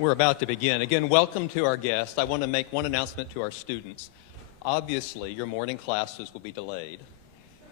We're about to begin. Again, welcome to our guests. I want to make one announcement to our students. Obviously, your morning classes will be delayed.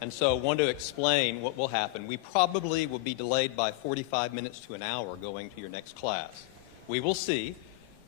And so I want to explain what will happen. We probably will be delayed by 45 minutes to an hour going to your next class. We will see.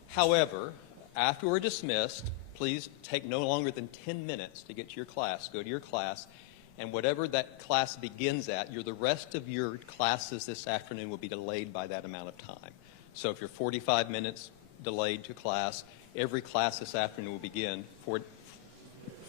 However, after we're dismissed, please take no longer than 10 minutes to get to your class. Go to your class, and whatever that class begins at, the rest of your classes this afternoon will be delayed by that amount of time. So if you're 45 minutes delayed to class, every class this afternoon will begin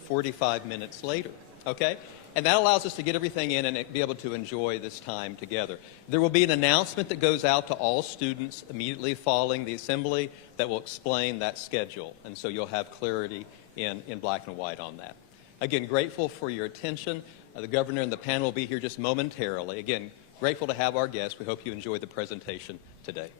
45 minutes later, okay? And that allows us to get everything in and be able to enjoy this time together. There will be an announcement that goes out to all students immediately following the assembly that will explain that schedule. And so you'll have clarity in black and white on that. Again, grateful for your attention. The governor and the panel will be here just momentarily. Again, grateful to have our guests. We hope you enjoy the presentation today.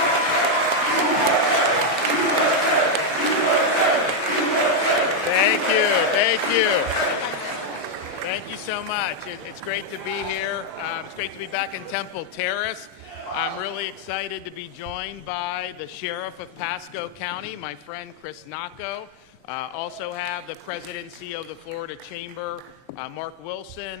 It's great to be here. It's great to be back in Temple Terrace. I'm really excited to be joined by the Sheriff of Pasco County, my friend Chris Nocco. Also have the President and CEO of the Florida Chamber, Mark Wilson.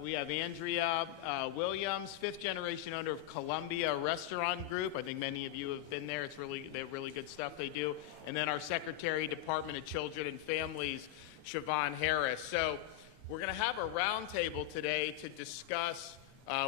We have Andrea Williams, fifth generation owner of Columbia Restaurant Group. I think many of you have been there. They're really good stuff they do. And then our Secretary, Department of Children and Families, Siobhan Harris. So we're going to have a roundtable today to discuss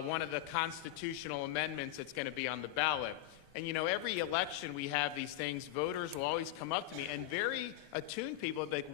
one of the constitutional amendments that's going to be on the ballot. And you know, every election we have these things, voters will always come up to me, and very attuned people will be like,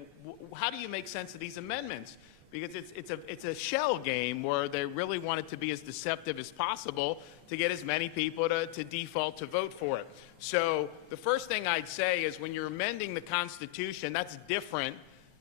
how do you make sense of these amendments? Because it's a shell game where they really want it to be as deceptive as possible to get as many people to default to vote for it. So the first thing I'd say is when you're amending the Constitution, that's different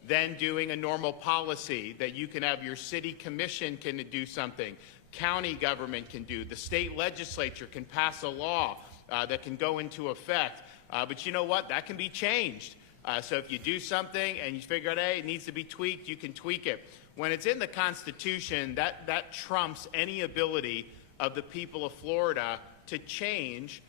than doing a normal policy that you can have your city commission can do something, county government can do, the state legislature can pass a law that can go into effect. But you know what? That can be changed. So if you do something and you figure out, hey, it needs to be tweaked, you can tweak it. When it's in the Constitution, that trumps any ability of the people of Florida to change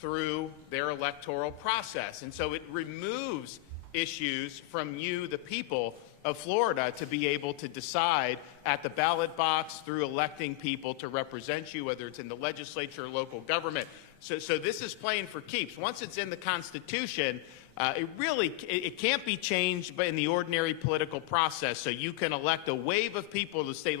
through their electoral process. And so it removes issues from you, the people of Florida, to be able to decide at the ballot box through electing people to represent you, whether it's in the legislature or local government. So this is playing for keeps. Once it's in the Constitution, it can't be changed in the ordinary political process. So you can elect a wave of people to the state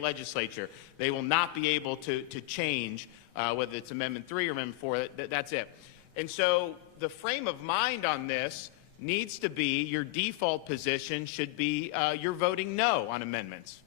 legislature. They will not be able to change, whether it's Amendment 3 or Amendment 4. That's it. And so the frame of mind on this needs to be, your default position should be you're voting no on amendments.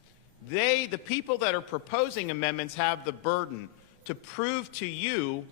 The people that are proposing amendments have the burden to prove to you,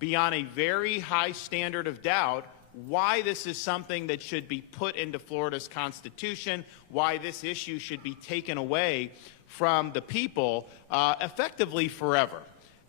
beyond a very high standard of doubt, why this is something that should be put into Florida's Constitution, why this issue should be taken away from the people effectively forever.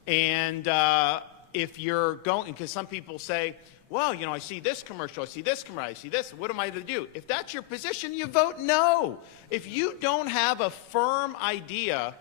And if you're going, because some people say, well, you know, I see this commercial, I see this commercial, I see this, what am I to do? If that's your position, you vote no. If you don't have a firm idea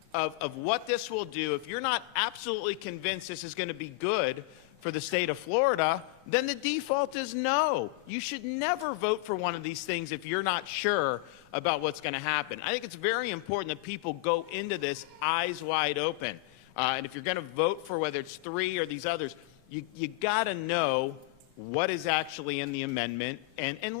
of what this will do, if you're not absolutely convinced this is going to be good for the state of Florida, then the default is no. You should never vote for one of these things if you're not sure about what's going to happen. I think it's very important that people go into this eyes wide open. And if you're going to vote for whether it's 3 or these others, you got to know what is actually in the amendment. And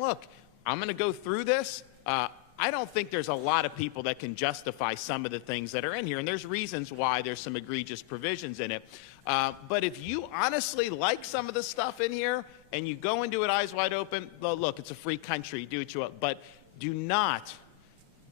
look, I'm going to go through this. I don't think there's a lot of people that can justify some of the things that are in here. And there's reasons why there's some egregious provisions in it. But if you honestly like some of the stuff in here and you go into it eyes wide open, well, look, it's a free country. Do what you want. But do not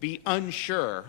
be unsure,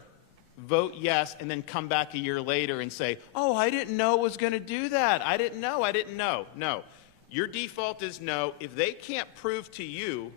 vote yes, and then come back a year later and say, oh, I didn't know it was going to do that. I didn't know. No. Your default is no. If they can't prove to you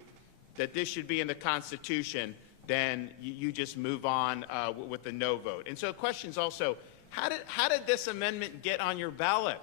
that this should be in the Constitution, then you just move on with the no vote. And so questions also, how did this amendment get on your ballot?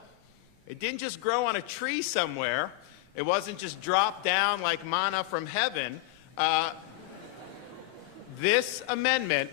It didn't just grow on a tree somewhere. It wasn't just dropped down like manna from heaven. This amendment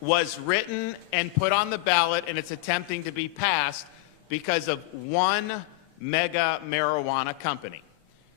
was written and put on the ballot, and it's attempting to be passed because of one mega marijuana company.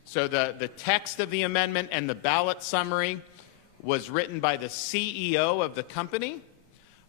So the text of the amendment and the ballot summary was written by the CEO of the company.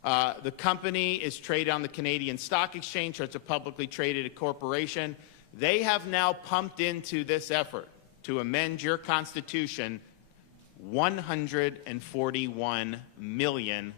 The company is traded on the Canadian Stock Exchange, so it's a publicly traded corporation. They have now pumped into this effort to amend your Constitution $141 million.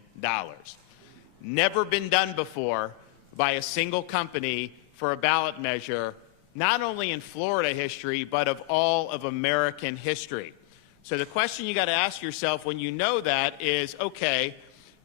Never been done before by a single company for a ballot measure, not only in Florida history, but of all of American history. So the question you got to ask yourself when you know that is, okay,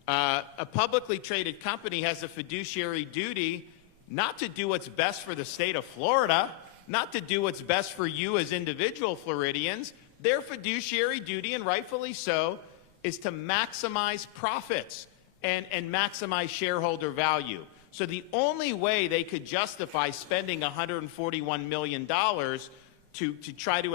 a publicly traded company has a fiduciary duty not to do what's best for the state of Florida, not to do what's best for you as individual Floridians. Their fiduciary duty, and rightfully so, is to maximize profits and maximize shareholder value. So the only way they could justify spending $141 million to try to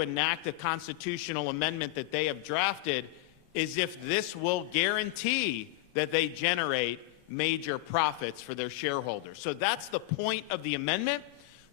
enact a constitutional amendment that they have drafted is if this will guarantee that they generate major profits for their shareholders. So that's the point of the amendment.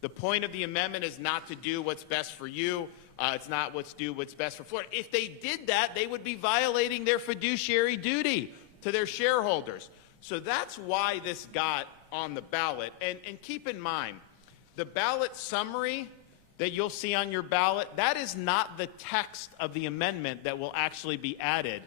The point of the amendment is not to do what's best for you. It's not what's best for Florida. If they did that, they would be violating their fiduciary duty to their shareholders. So that's why this got on the ballot. And keep in mind, the ballot summary that you'll see on your ballot, that is not the text of the amendment that will actually be added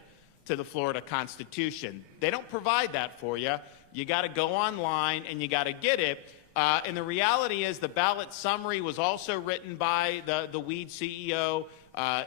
to the Florida Constitution. They don't provide that for you. You got to go online and you got to get it. And the reality is the ballot summary was also written by the weed CEO.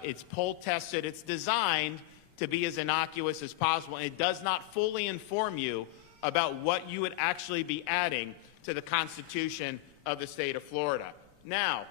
It's poll tested. It's designed to be as innocuous as possible. And it does not fully inform you about what you would actually be adding to the Constitution of the state of Florida. Now,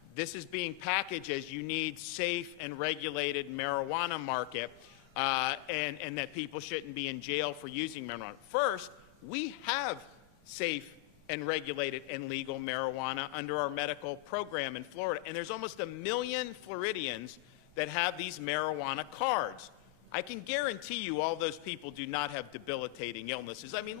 this is being packaged as you need safe and regulated marijuana market and that people shouldn't be in jail for using marijuana. First, we have safe and regulated and legal marijuana under our medical program in Florida. And there's almost 1 million Floridians that have these marijuana cards. I can guarantee you all those people do not have debilitating illnesses. I mean,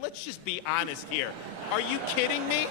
let's just be honest here. Are you kidding me?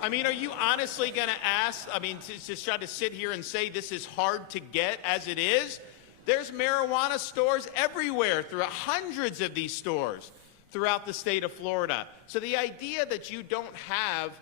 I mean, are you honestly going to ask, to try to sit here and say this is hard to get as it is? There's marijuana stores everywhere, throughout hundreds of these stores throughout the state of Florida. So the idea that you don't have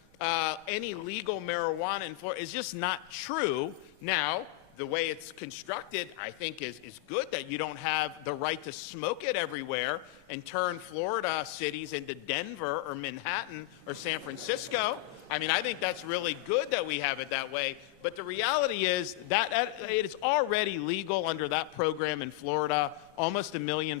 any legal marijuana in Florida is just not true. Now, the way it's constructed, I think, is good, that you don't have the right to smoke it everywhere and turn Florida cities into Denver or Manhattan or San Francisco. I mean, I think that's really good that we have it that way. But the reality is that it is already legal under that program in Florida. Almost 1 million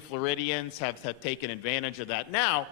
Floridians have taken advantage of that. Now,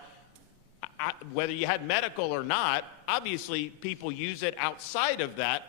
whether you had medical or not, obviously people use it outside of that.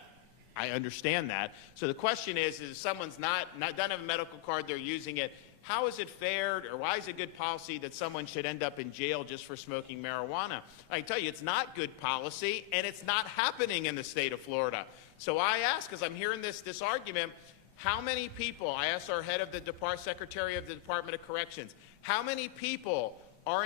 I understand that. So the question is if someone's doesn't have a medical card, they're using it, how is it fair, or why is it good policy that someone should end up in jail just for smoking marijuana? I can tell you, it's not good policy, and it's not happening in the state of Florida. So I ask, because I'm hearing this argument, how many people, I asked our head of the Secretary of the Department of Corrections, how many people are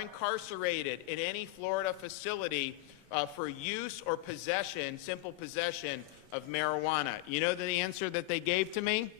incarcerated in any Florida facility for use or possession, simple possession of marijuana. You know the answer that they gave to me?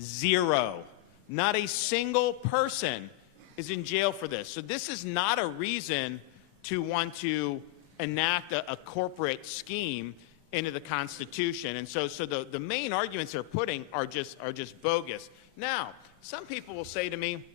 0. Not a single person is in jail for this. So this is not a reason to want to enact a corporate scheme into the Constitution. And so the main arguments they're putting are just bogus. Now, some people will say to me,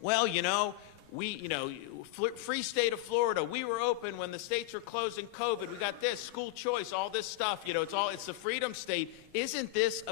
well, free state of Florida, we were open when the states were closed in COVID. We got this, school choice, all this stuff. It's the freedom state. Isn't this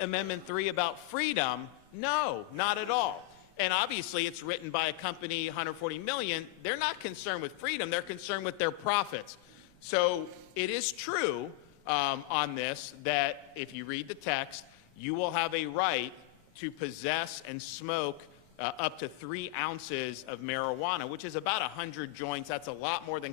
Amendment 3 about freedom? No, not at all. And obviously it's written by a company, 140 million. They're not concerned with freedom. They're concerned with their profits. So it is true on this that if you read the text, you will have a right to possess and smoke up to 3 ounces of marijuana, which is about 100 joints. That's a lot more than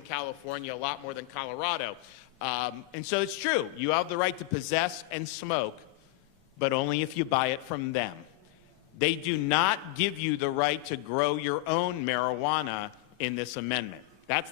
California, a lot more than Colorado. And so it's true. You have the right to possess and smoke, but only if you buy it from them. They do not give you the right to grow your own marijuana in this amendment.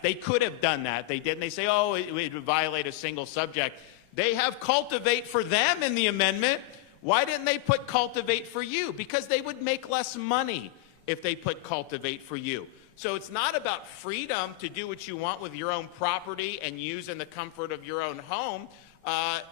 They could have done that. They didn't. They say, oh, it would violate a single subject. They have cultivate for them in the amendment. Why didn't they put cultivate for you? Because they would make less money if they put cultivate for you. So it's not about freedom to do what you want with your own property and use in the comfort of your own home.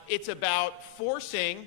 It's about forcing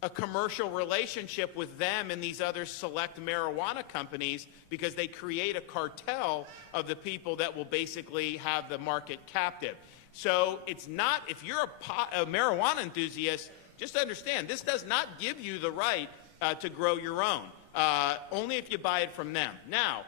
a commercial relationship with them and these other select marijuana companies because they create a cartel of the people that will basically have the market captive. So it's not, if you're a marijuana enthusiast, just understand, this does not give you the right to grow your own, only if you buy it from them. Now,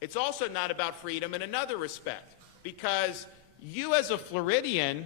it's also not about freedom in another respect, because you as a Floridian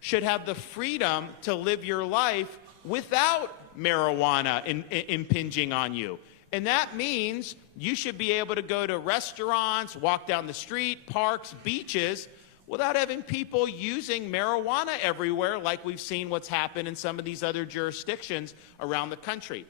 should have the freedom to live your life without marijuana impinging on you. And that means you should be able to go to restaurants, walk down the street, parks, beaches, without having people using marijuana everywhere like we've seen what's happened in some of these other jurisdictions around the country.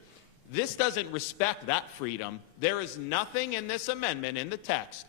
This doesn't respect that freedom. There is nothing in this amendment, in the text,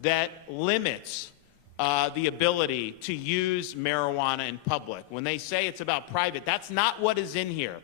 that limits the ability to use marijuana in public. When they say it's about private, that's not what is in here.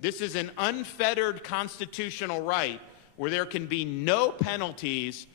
This is an unfettered constitutional right where there can be no penalties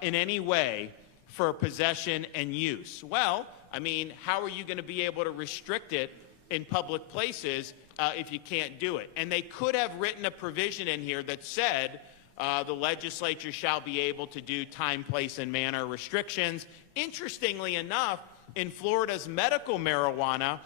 in any way for possession and use. Well, I mean, how are you going to be able to restrict it in public places if you can't do it? And they could have written a provision in here that said the legislature shall be able to do time, place, and manner restrictions. Interestingly enough, in Florida's medical marijuana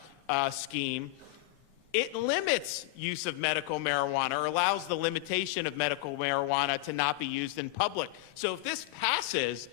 scheme, it limits use of medical marijuana, or allows the limitation of medical marijuana to not be used in public. So if this passes,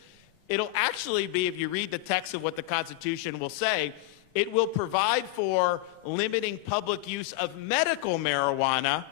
it'll actually be, if you read the text of what the Constitution will say, it will provide for limiting public use of medical marijuana,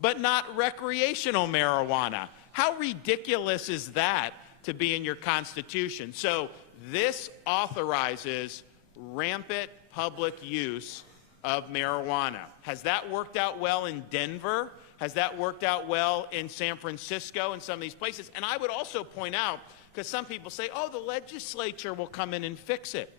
but not recreational marijuana. How ridiculous is that to be in your Constitution? So this authorizes rampant public use of marijuana. Has that worked out well in Denver? Has that worked out well in San Francisco and some of these places? And I would also point out, because some people say, oh, the legislature will come in and fix it.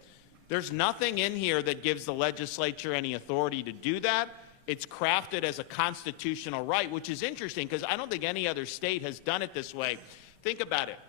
There's nothing in here that gives the legislature any authority to do that. It's crafted as a constitutional right, which is interesting because I don't think any other state has done it this way. Think about it.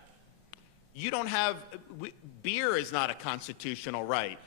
You don't have, beer is not a constitutional right.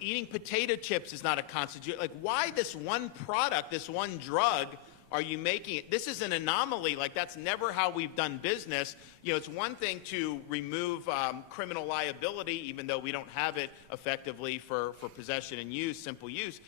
Eating potato chips is not a constitution. Like, why this one product, this one drug, are you making it? This is an anomaly. Like, that's never how we've done business. It's one thing to remove criminal liability, even though we don't have it effectively for possession and use, simple use.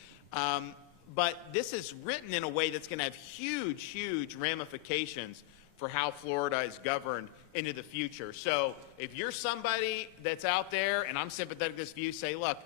But this is written in a way that's going to have huge, huge ramifications for how Florida is governed into the future. So if you're somebody that's out there, and I'm sympathetic to this view, say, look,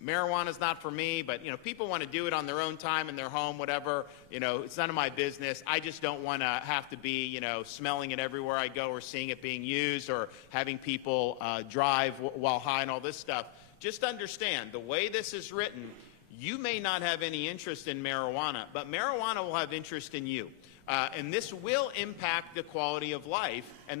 marijuana's not for me, but people want to do it on their own time in their home, whatever. It's none of my business. I just don't want to have to be, smelling it everywhere I go, or seeing it being used, or having people drive while high and all this stuff. Just understand, the way this is written, you may not have any interest in marijuana, but marijuana will have interest in you. And this will impact the quality of life and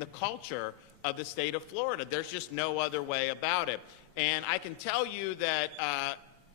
the culture of the state of Florida. There's just no other way about it. And I can tell you that,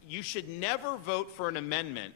you should never vote for an amendment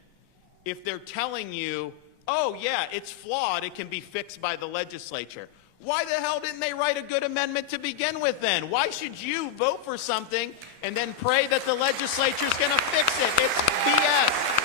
if they're telling you, oh, yeah, it's flawed, it can be fixed by the legislature. Why the hell didn't they write a good amendment to begin with then? Why should you vote for something and then pray that the legislature's going to fix it? It's BS.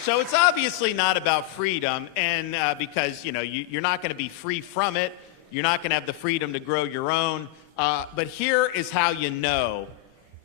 So it's obviously not about freedom, and because you're not going to be free from it, you're not going to have the freedom to grow your own. But here is how you know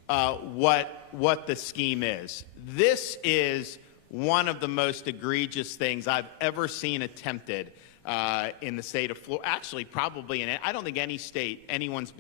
what the scheme is. This is one of the most egregious things I've ever seen attempted in the state of Florida. Actually, probably I don't think any state anyone's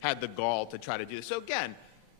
had the gall to try to do this. So again,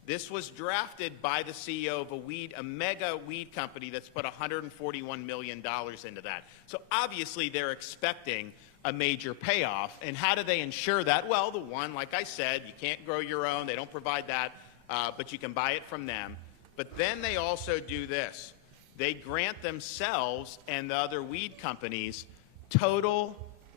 this was drafted by the CEO of a mega weed company that's put $141 million into that. So obviously they're expecting a major payoff. And how do they ensure that? Well, like I said, you can't grow your own. They don't provide that, but you can buy it from them. But then they also do this. They grant themselves and the other weed companies total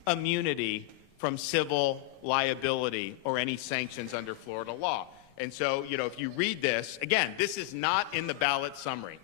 immunity from civil liability or any sanctions under Florida law. And so, if you read this, again, this is not in the ballot summary.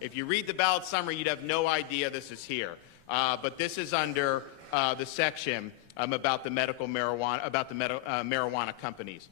If you read the ballot summary, you'd have no idea this is here. But this is under the section about the medical marijuana, about the marijuana companies.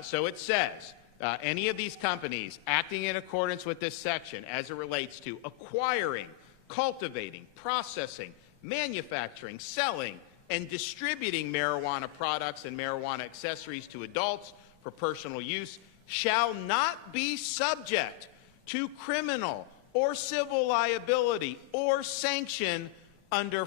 So it says, any of these companies acting in accordance with this section as it relates to acquiring, cultivating, processing, manufacturing, selling, and distributing marijuana products and marijuana accessories to adults for personal use shall not be subject to criminal or civil liability or sanction under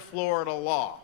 Florida law.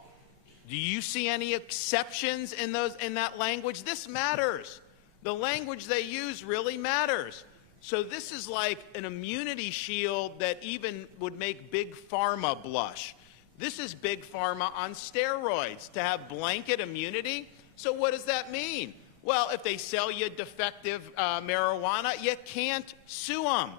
Do you see any exceptions in that language? This matters. The language they use really matters. So this is like an immunity shield that even would make Big Pharma blush. This is Big Pharma on steroids to have blanket immunity. So what does that mean? Well, if they sell you defective marijuana, you can't sue them.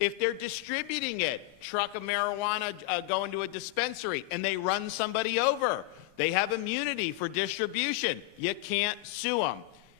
If they're distributing it, truck of marijuana go into a dispensary and they run somebody over, they have immunity for distribution. You can't sue them.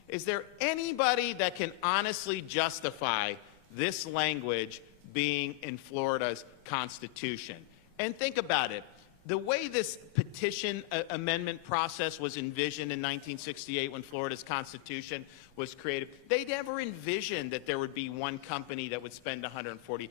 Is there anybody that can honestly justify this language being in Florida's Constitution? And think about it. The way this petition amendment process was envisioned in 1968 when Florida's Constitution was created, they never envisioned that there would be one company that would spend $140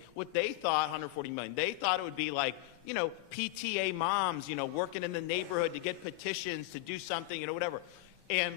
million. They thought it would be like, PTA moms, working in the neighborhood to get petitions to do something, whatever. And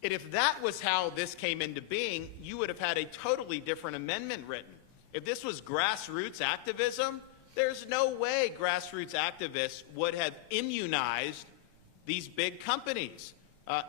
if that was how this came into being, you would have had a totally different amendment written. If this was grassroots activism, there's no way grassroots activists would have immunized these big companies.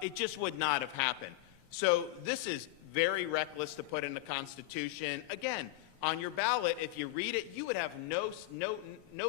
It just would not have happened. So this is very reckless to put in the Constitution. Again, on your ballot, if you read it, you would have no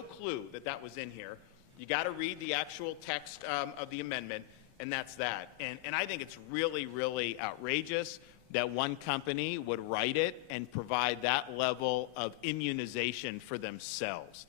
clue that was in here. You got to read the actual text of the amendment, and that's that. And I think it's really, really outrageous that one company would write it and provide that level of immunization for themselves.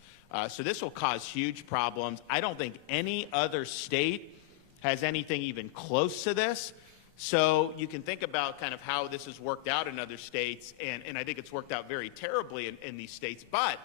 So this will cause huge problems. I don't think any other state has anything even close to this. So you can think about kind of how this has worked out in other states, and I think it's worked out very terribly in these states. But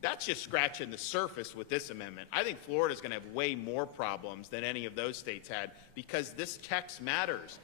that's just scratching the surface with this amendment. I think Florida's going to have way more problems than any of those states had because this text matters.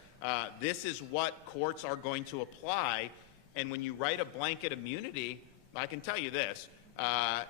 This is what courts are going to apply, and when you write a blanket immunity, I can tell you this,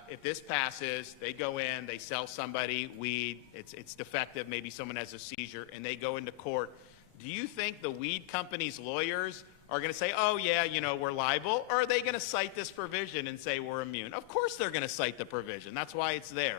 if this passes, they go in, they sell somebody weed, it's defective, maybe someone has a seizure, and they go into court. Do you think the weed company's lawyers are going to say, oh yeah, we're liable, or are they going to cite this provision and say we're immune? Of course they're going to cite the provision. That's why it's there.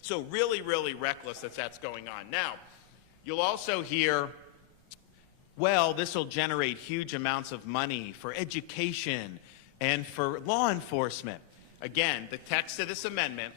So really, really reckless that's going on. Now, you'll also hear, well, this will generate huge amounts of money for education and for law enforcement. Again, the text of this amendment,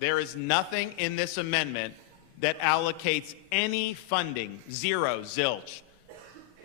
there is nothing in this amendment that allocates any funding, zero, zilch,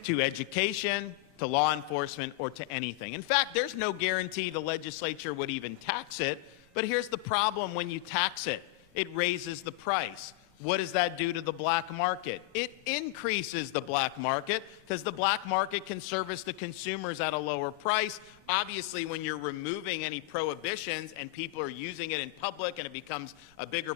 to education, to law enforcement, or to anything. In fact, there's no guarantee the legislature would even tax it, but here's the problem when you tax it. It raises the price. What does that do to the black market? It increases the black market because the black market can service the consumers at a lower price. Obviously, when you're removing any prohibitions and people are using it in public and it becomes a bigger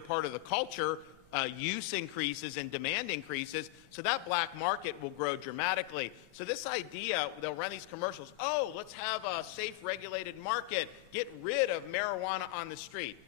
part of the culture, use increases and demand increases, so that black market will grow dramatically. So this idea, they'll run these commercials, oh, let's have a safe, regulated market, get rid of marijuana on the street.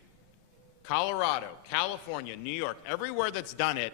Colorado, California, New York, everywhere that's done it,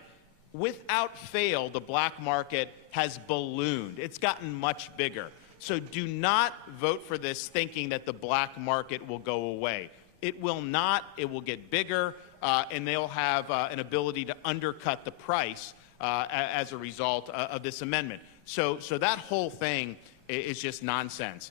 without fail, the black market has ballooned. It's gotten much bigger. So do not vote for this thinking that the black market will go away. It will not. It will get bigger, and they'll have an ability to undercut the price as a result of this amendment. So that whole thing is just nonsense.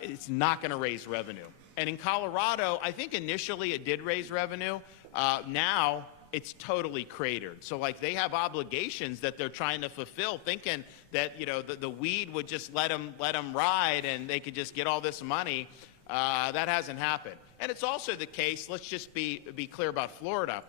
It's not going to raise revenue. And in Colorado, I think initially it did raise revenue. Now it's totally cratered. So like they have obligations that they're trying to fulfill, thinking that the weed would just let them ride and they could just get all this money. That hasn't happened. And it's also the case. Let's just be clear about Florida.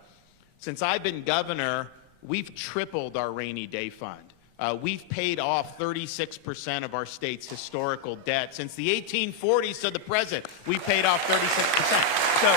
Since I've been governor, we've tripled our rainy day fund. We've paid off 36% of our state's historical debt. Since the 1840s to the present, we've paid off 36%. So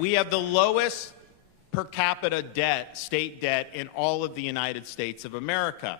we have the lowest per capita debt, state debt, in all of the United States of America.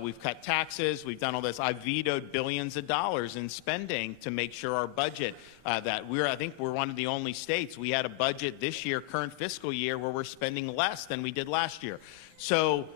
We've cut taxes. We've done all this. I vetoed billions of dollars in spending to make sure our budget, I think we're one of the only states. We had a budget this year, current fiscal year, where we're spending less than we did last year. So,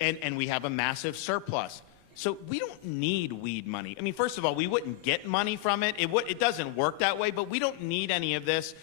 and we have a massive surplus. So we don't need weed money. I mean, first of all, we wouldn't get money from it. It doesn't work that way, but we don't need any of this.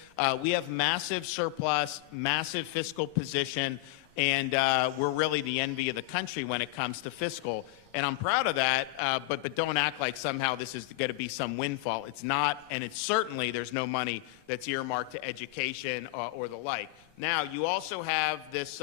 We have massive surplus, massive fiscal position, and we're really the envy of the country when it comes to fiscal. And I'm proud of that, but don't act like somehow this is going to be some windfall. It's not, and it's certainly there's no money that's earmarked to education or the like. Now, you also have this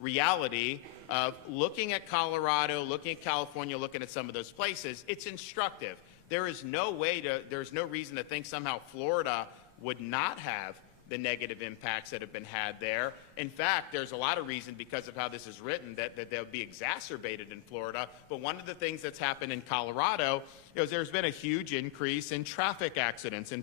reality of looking at Colorado, looking at California, looking at some of those places. It's instructive. There's no reason to think somehow Florida would not have the negative impacts that have been had there. In fact, there's a lot of reason because of how this is written that they'll be exacerbated in Florida. But one of the things that's happened in Colorado is there's been a huge increase in traffic accidents and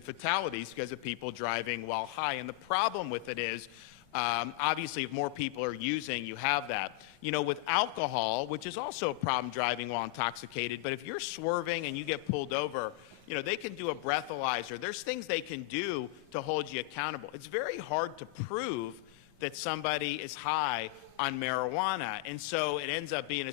fatalities because of people driving while high. And the problem with it is, obviously, if more people are using, you have that. With alcohol, which is also a problem driving while intoxicated, but if you're swerving and you get pulled over, they can do a breathalyzer. There's things they can do to hold you accountable. It's very hard to prove that somebody is high on marijuana. And so it ends up being a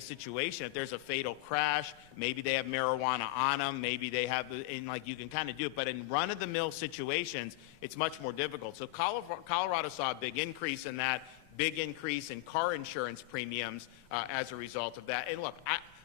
situation, if there's a fatal crash, maybe they have marijuana on them, maybe they have, and like you can kind of do it. But in run-of-the-mill situations, it's much more difficult. So Colorado saw a big increase in that, big increase in car insurance premiums as a result of that. And look,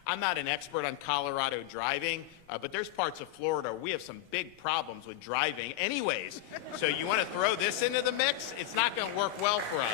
I'm not an expert on Colorado driving, but there's parts of Florida where we have some big problems with driving anyways. So you want to throw this into the mix? It's not going to work well for us.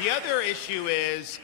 The other issue is,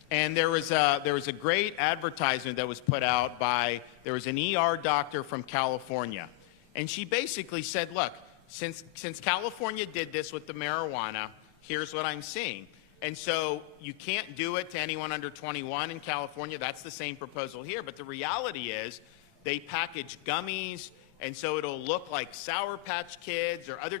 and there was a great advertisement that was put out by, there was an ER doctor from California, and she basically said, look, since California did this with the marijuana, here's what I'm seeing. And so you can't do it to anyone under 21 in California. That's the same proposal here. But the reality is they package gummies, and so it'll look like Sour Patch Kids or other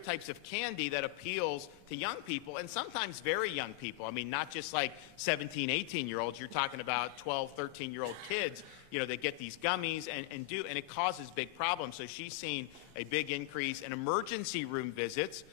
types of candy that appeals to young people, and sometimes very young people. I mean, not just like 17, 18-year-olds. You're talking about 12, 13-year-old kids, that get these gummies and it causes big problems. So she's seen a big increase in emergency room visits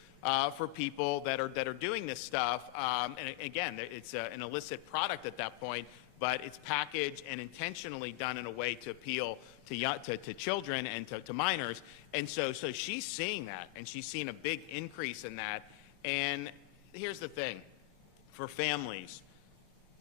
for people that are doing this stuff. And again, it's an illicit product at that point, but it's packaged and intentionally done in a way to appeal to children and to minors. And so she's seeing that, and she's seen a big increase in that. And here's the thing, for families,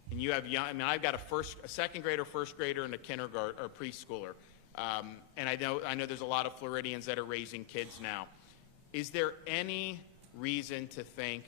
and you have young, I've got a second grader, first grader, and a kindergarten or preschooler. And I know there's a lot of Floridians that are raising kids now. Is there any reason to think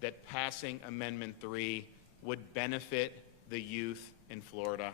that passing Amendment 3 would benefit the youth in Florida?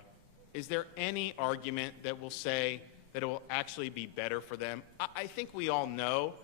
Is there any argument that will say that it will actually be better for them? I think we all know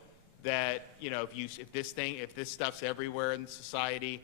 that, you know, if this stuff's everywhere in society,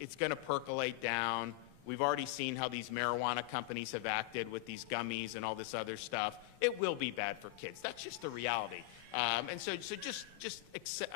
it's going to percolate down. We've already seen how these marijuana companies have acted with these gummies and all this other stuff. It will be bad for kids. That's just the reality. And so just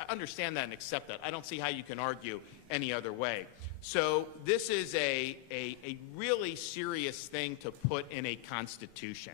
understand that and accept that. I don't see how you can argue any other way. So this is a really serious thing to put in a constitution.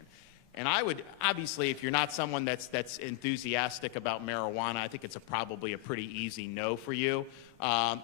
And I would, obviously, if you're not someone that's enthusiastic about marijuana, I think it's probably a pretty easy no for you.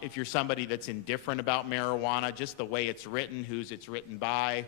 If you're somebody that's indifferent about marijuana, just the way it's written, who's it's written by,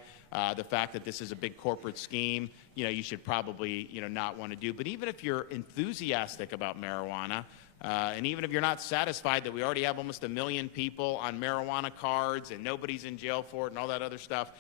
the fact that this is a big corporate scheme, you know, you should probably, you know, not want to do. But even if you're enthusiastic about marijuana, and even if you're not satisfied that we already have almost 1 million people on marijuana cards and nobody's in jail for it and all that other stuff,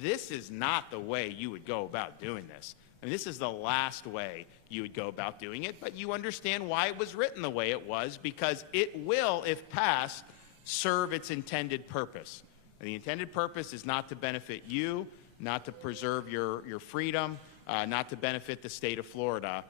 this is not the way you would go about doing this. I mean, this is the last way you would go about doing it, but you understand why it was written the way it was, because it will, if passed, serve its intended purpose. And the intended purpose is not to benefit you, not to preserve your freedom, not to benefit the state of Florida.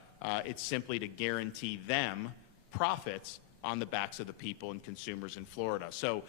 It's simply to guarantee them profits on the backs of the people and consumers in Florida. So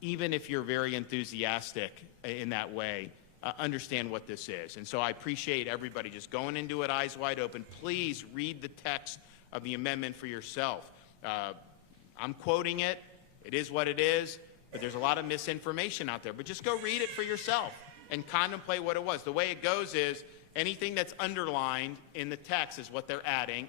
even if you're very enthusiastic in that way, understand what this is. And so I appreciate everybody just going into it eyes wide open. Please read the text of the amendment for yourself. I'm quoting it. It is what it is, but there's a lot of misinformation out there. But just go read it for yourself and contemplate what it was. The way it goes is anything that's underlined in the text is what they're adding.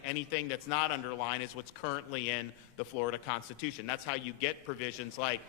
Anything that's not underlined is what's currently in the Florida Constitution. That's how you get provisions like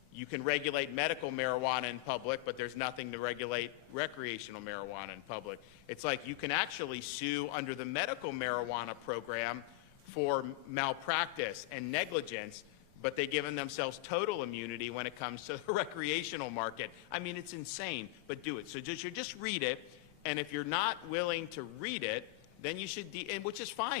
you can regulate medical marijuana in public, but there's nothing to regulate recreational marijuana in public. It's like you can actually sue under the medical marijuana program for malpractice and negligence, but they've given themselves total immunity when it comes to the recreational market. I mean, it's insane, but do it. So just read it, and if you're not willing to read it, then you should, which is fine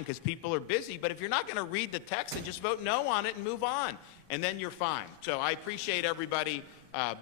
because people are busy, but if you're not going to read the text, then just vote no on it and move on, and then you're fine. So I appreciate everybody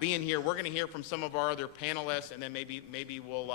being here. We're going to hear from some of our other panelists, and then maybe we'll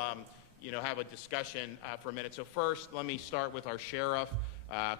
have a discussion for a minute. So first, let me start with our sheriff,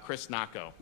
Chris Nocco.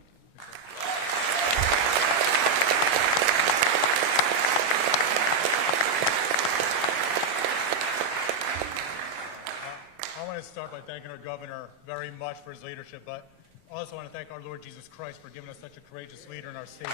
I want to start by thanking our governor very much for his leadership, but I also want to thank our Lord Jesus Christ for giving us such a courageous leader in our state.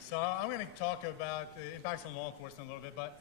So I'm going to talk about the impacts on law enforcement a little bit, but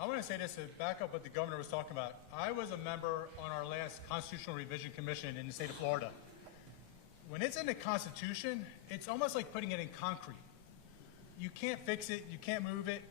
I want to say this to back up what the governor was talking about. I was a member on our last Constitutional Revision Commission in the state of Florida. When it's in the Constitution, it's almost like putting it in concrete. You can't fix it, you can't move it,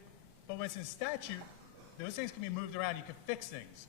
but when it's in statute, those things can be moved around, you can fix things.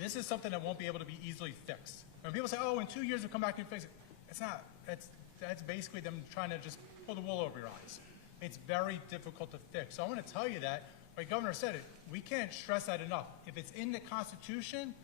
This is something that won't be able to be easily fixed. When people say, oh, in 2 years we'll come back and fix it, it's not. That's basically them trying to just pull the wool over your eyes. It's very difficult to fix. So I want to tell you that, like Governor said it, we can't stress that enough. If it's in the Constitution,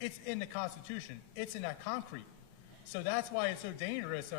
it's in the Constitution. It's in that concrete. So that's why it's so dangerous.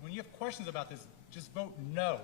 When you have questions about this, just vote no.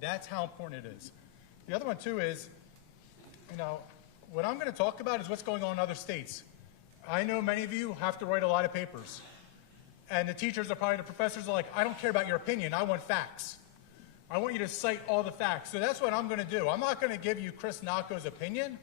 That's how important it is. The other one, too, is, what I'm going to talk about is what's going on in other states. I know many of you have to write a lot of papers. And the teachers the professors are like, I don't care about your opinion. I want facts. I want you to cite all the facts. So that's what I'm going to do. I'm not going to give you Chris Nocco's opinion.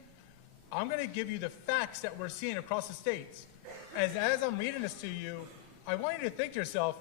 I'm going to give you the facts that we're seeing across the states. As I'm reading this to you, I want you to think to yourself,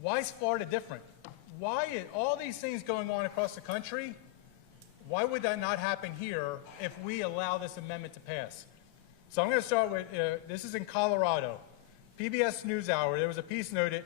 why is Florida different? Why all these things going on across the country, why would that not happen here if we allow this amendment to pass? So I'm going to start with, this is in Colorado. PBS NewsHour, there was a piece noted,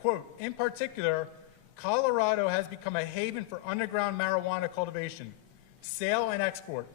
quote, in particular, Colorado has become a haven for underground marijuana cultivation, sale, and export,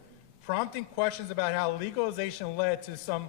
prompting questions about how legalization led to some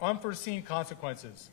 unforeseen consequences.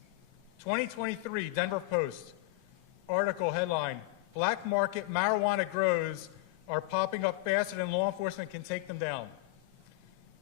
2023, Denver Post. Article headline, black market marijuana grows are popping up faster than law enforcement can take them down.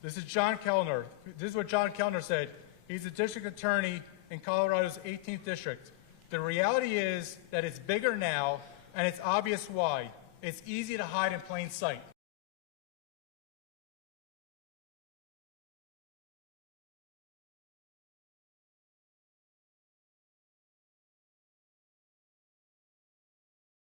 This is John Kellner. This is what John Kellner said. He's the district attorney in Colorado's 18th district. The reality is that it's bigger now, and it's obvious why. It's easy to hide in plain sight.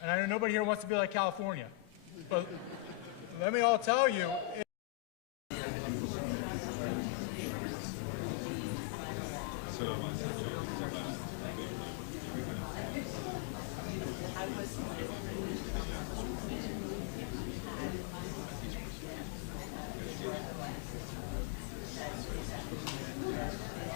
And I know nobody here wants to be like California, but let me all tell you,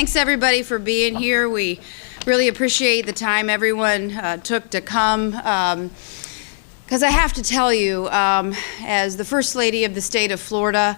Thanks, everybody, for being here. We really appreciate the time everyone took to come. Because I have to tell you, as the First Lady of the state of Florida,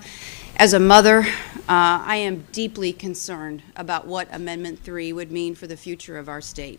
as a mother, I am deeply concerned about what Amendment 3 would mean for the future of our state.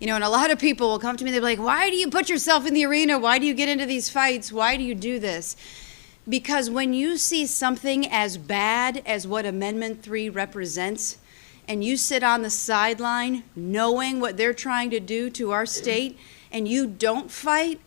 You know, and a lot of people will come to me, they'll be like, why do you put yourself in the arena? Why do you get into these fights? Why do you do this? Because when you see something as bad as what Amendment 3 represents, and you sit on the sideline knowing what they're trying to do to our state, and you don't fight,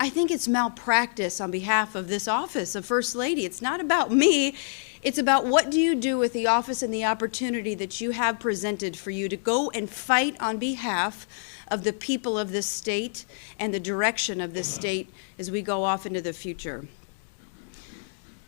I think it's malpractice on behalf of this office of First Lady. It's not about me. It's about what do you do with the office and the opportunity that you have presented for you to go and fight on behalf of the people of this state and the direction of this state as we go off into the future.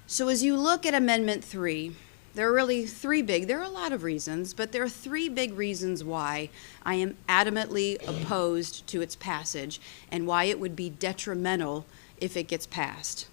So as you look at Amendment 3, there are really there are a lot of reasons, but there are three big reasons why I am adamantly opposed to its passage and why it would be detrimental if it gets passed.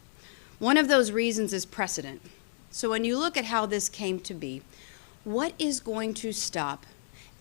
One of those reasons is precedent. So when you look at how this came to be, what is going to stop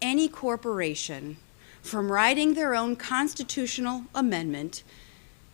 any corporation from writing their own constitutional amendment,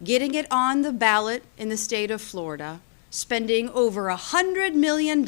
getting it on the ballot in the state of Florida, spending over $100 million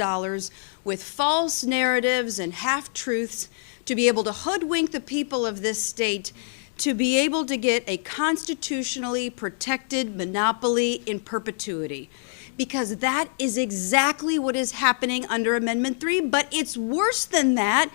with false narratives and half-truths to be able to hoodwink the people of this state to be able to get a constitutionally protected monopoly in perpetuity? Because that is exactly what is happening under Amendment 3, but it's worse than that,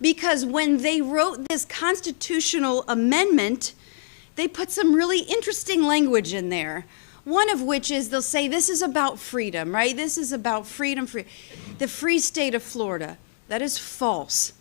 because when they wrote this constitutional amendment, they put some really interesting language in there. One of which is they'll say this is about freedom, right? This is about freedom, the free state of Florida. That is false,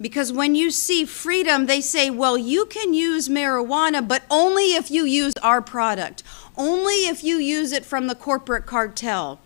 Because when you see freedom, they say, well, you can use marijuana, but only if you use our product, only if you use it from the corporate cartel.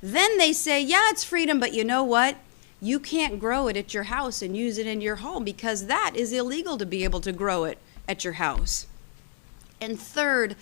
Then they say, yeah, it's freedom, but you know what? You can't grow it at your house and use it in your home because that is illegal to be able to grow it at your house. And third,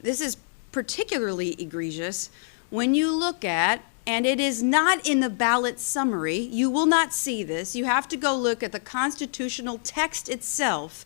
this is particularly egregious when you look at, and it is not in the ballot summary, you will not see this, you have to go look at the constitutional text itself.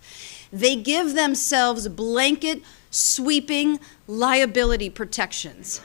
They give themselves blanket, sweeping liability protections.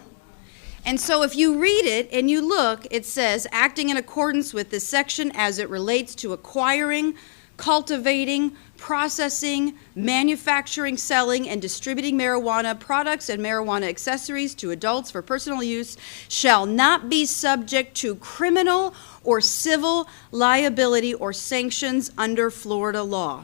And so if you read it and you look, it says, acting in accordance with this section as it relates to acquiring, cultivating, processing, manufacturing, selling, and distributing marijuana products and marijuana accessories to adults for personal use shall not be subject to criminal or civil liability or sanctions under Florida law.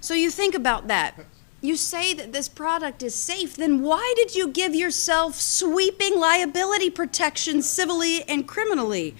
So you think about that. You say that this product is safe, then why did you give yourself sweeping liability protections civilly and criminally?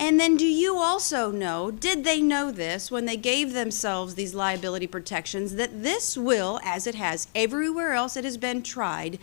And then do you also know, did they know this when they gave themselves these liability protections, that this will, as it has everywhere else it has been tried,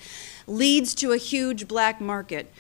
leads to a huge black market?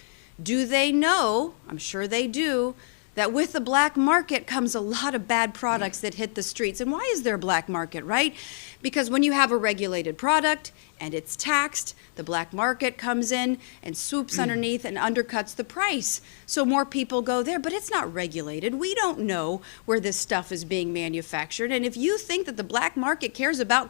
Do they know, I'm sure they do, that with the black market comes a lot of bad products that hit the streets? And why is there a black market, right? Because when you have a regulated product and it's taxed, the black market comes in and swoops underneath and undercuts the price. So more people go there, but it's not regulated. We don't know where this stuff is being manufactured. And if you think that the black market cares about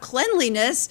cleanliness,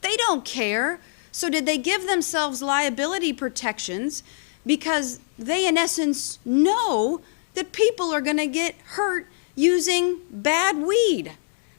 they don't care. So did they give themselves liability protections because they, in essence, know that people are going to get hurt using bad weed?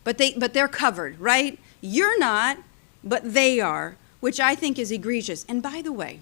But they're covered, right? You're not, but they are, which I think is egregious. And by the way,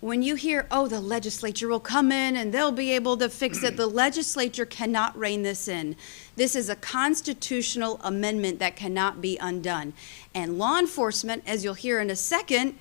when you hear, oh, the legislature will come in and they'll be able to fix it, the legislature cannot rein this in. This is a constitutional amendment that cannot be undone. And law enforcement, as you'll hear in a second,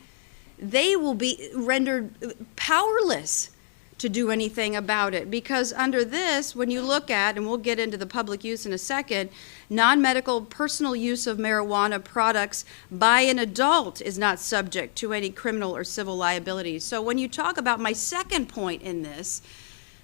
they will be rendered powerless to do anything about it, because under this, when you look at, and we'll get into the public use in a second, non-medical personal use of marijuana products by an adult is not subject to any criminal or civil liability. So when you talk about my second point in this,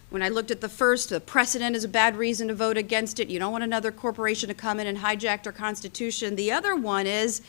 when I looked at the first, the precedent is a bad reason to vote against it. You don't want another corporation to come in and hijack our Constitution. The other one is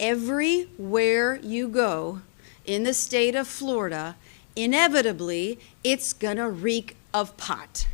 everywhere you go in the state of Florida, inevitably, it's gonna reek of pot.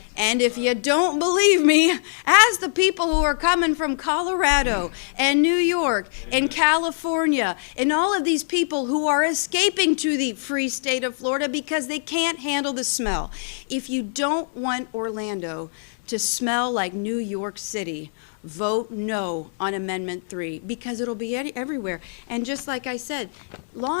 And if you don't believe me, ask the people who are coming from Colorado and New York and California and all of these people who are escaping to the free state of Florida because they can't handle the smell. If you don't want Orlando to smell like New York City, vote no on Amendment 3 because it'll be everywhere. And just like I said, law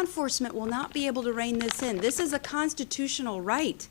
enforcement will not be able to rein this in. This is a constitutional right.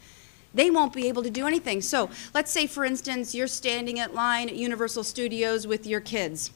They won't be able to do anything. So let's say, for instance, you're standing at line at Universal Studios with your kids,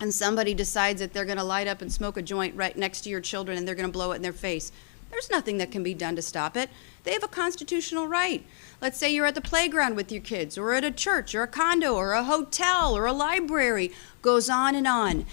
and somebody decides that they're going to light up and smoke a joint right next to your children and they're going to blow it in their face. There's nothing that can be done to stop it. They have a constitutional right. Let's say you're at the playground with your kids, or at a church, or a condo, or a hotel, or a library. Goes on and on.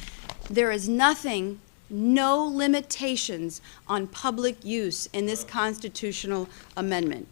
There is nothing, no limitations on public use in this constitutional amendment.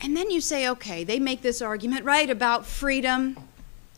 And then you say, okay, they make this argument, right, about freedom,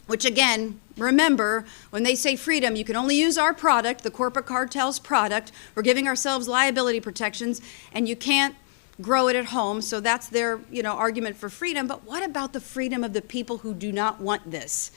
which again, remember, when they say freedom, you can only use our product, the corporate cartel's product. We're giving ourselves liability protections, and you can't grow it at home, so that's their, argument for freedom. But what about the freedom of the people who do not want this?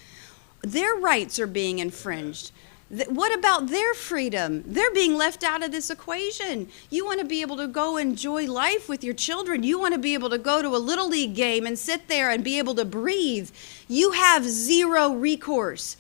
Their rights are being infringed. What about their freedom? They're being left out of this equation. You want to be able to go enjoy life with your children. You want to be able to go to a Little League game and sit there and be able to breathe. You have zero recourse.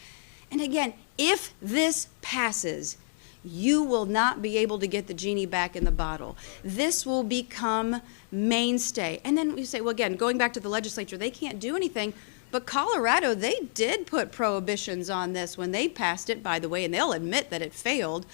And again, if this passes, you will not be able to get the genie back in the bottle. This will become mainstay. And then you say, well, again, going back to the legislature, they can't do anything. But Colorado, they did put prohibitions on this when they passed it, by the way, and they'll admit that it failed.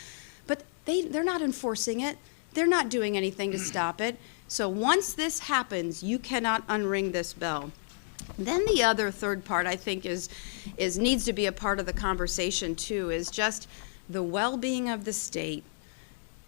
But they're not enforcing it. They're not doing anything to stop it. So once this happens, you cannot unring this bell. Then the other third part I think is needs to be a part of the conversation too, is just the well-being of the state,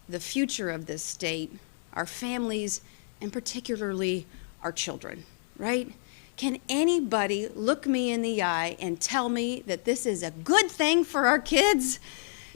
the future of this state, our families, and particularly our children, right? Can anybody look me in the eye and tell me that this is a good thing for our kids?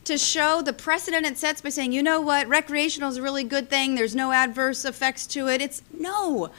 To show the precedent it sets by saying, you know what, recreational is a really good thing, there's no adverse effects to it. No.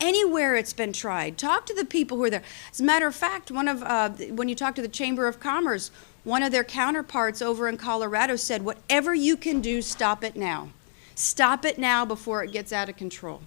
Anywhere it's been tried, talk to the people who are there. As a matter of fact, when you talk to the Chamber of Commerce, one of their counterparts over in Colorado said, whatever you can do, stop it now. Stop it now before it gets out of control.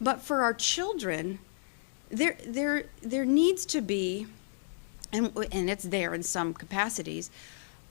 But for our children, there needs to be, and it's there in some capacities,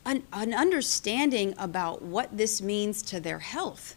an understanding about what this means to their health.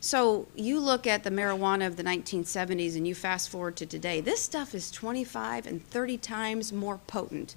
So you look at the marijuana of the 1970s and you fast forward to today, this stuff is 25 and 30 times more potent.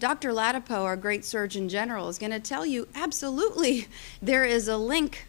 Dr. Ladapo, our great Surgeon General, is going to tell you absolutely there is a link,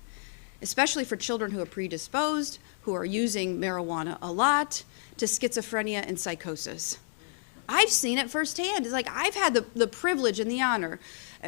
especially for children who are predisposed, who are using marijuana a lot, to schizophrenia and psychosis. I've seen it firsthand. It's like I've had the privilege and the honor,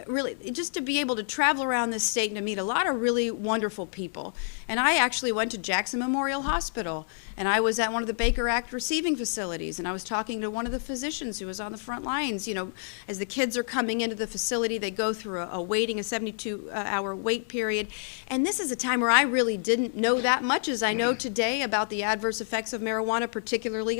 really, just to be able to travel around this state and to meet a lot of really wonderful people. And I actually went to Jackson Memorial Hospital, and I was at one of the Baker Act receiving facilities, and I was talking to one of the physicians who was on the front lines. You know, as the kids are coming into the facility, they go through a 72-hour wait period. And this is a time where I really didn't know that much as I know today about the adverse effects of marijuana, particularly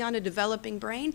on a developing brain.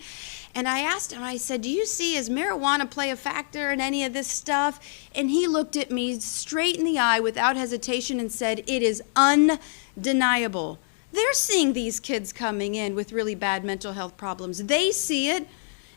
And I asked him, I said, do you see, does marijuana play a factor in any of this stuff? And he looked at me straight in the eye without hesitation and said, it is undeniable. They're seeing these kids coming in with really bad mental health problems. They see it.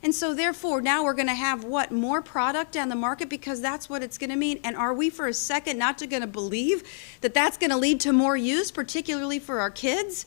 And so therefore, now we're going to have, what, more product on the market because that's what it's going to mean? And are we for a second not going to believe that that's going to lead to more use, particularly for our kids?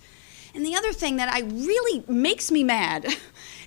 And the other thing that really makes me mad,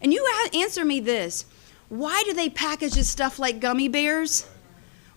and you answer me this, why do they package this stuff like gummy bears?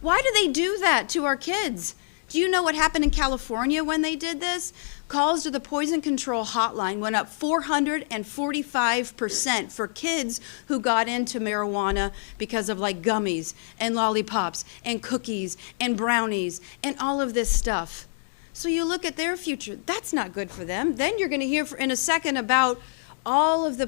Why do they do that to our kids? Do you know what happened in California when they did this? Calls to the poison control hotline went up 445% for kids who got into marijuana because of like gummies and lollipops and cookies and brownies and all of this stuff. So you look at their future, that's not good for them. Then you're going to hear in a second about all of the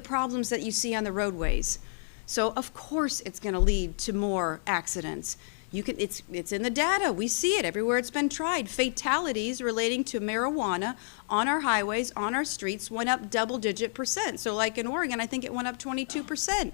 problems that you see on the roadways. So of course it's going to lead to more accidents. It's in the data. We see it everywhere it's been tried. Fatalities relating to marijuana on our highways, on our streets, went up double-digit %. So like in Oregon, I think it went up 22%.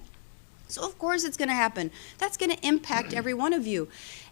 So of course it's going to happen. That's going to impact every one of you.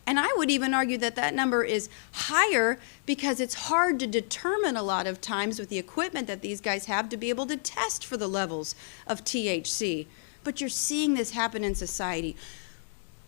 And I would even argue that that number is higher because it's hard to determine a lot of times with the equipment that these guys have to be able to test for the levels of THC. But you're seeing this happen in society.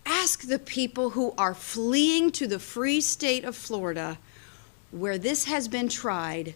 Ask the people who are fleeing to the free state of Florida where this has been tried.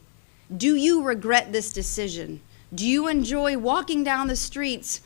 Do you regret this decision? Do you enjoy walking down the streets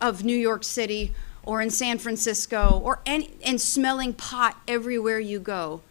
of New York City or in San Francisco and smelling pot everywhere you go?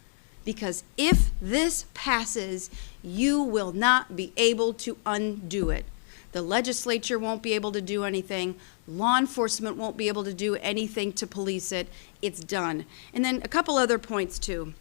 Because if this passes, you will not be able to undo it. The legislature won't be able to do anything. Law enforcement won't be able to do anything to police it. It's done. And then a couple other points too.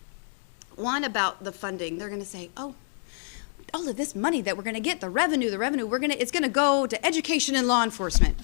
One about the funding. They're going to say, oh, all of this money that we're going to get, the revenue, it's going to go to education and law enforcement.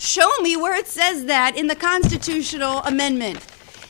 Show me where it says that in the constitutional amendment.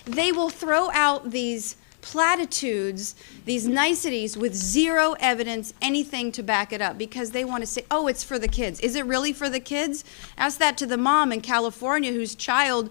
They will throw out these platitudes, these niceties with zero evidence, anything to back it up because they want to say, oh, it's for the kids. Is it really for the kids? Ask that to the mom in California whose child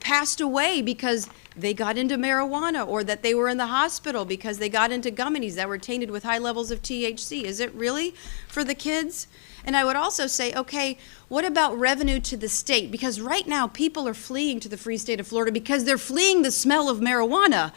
passed away because they got into marijuana or that they were in the hospital because they got into gummies that were tainted with high levels of THC. Is it really for the kids? And I would also say, okay, what about revenue to the state? Because right now people are fleeing to the free state of Florida because they're fleeing the smell of marijuana.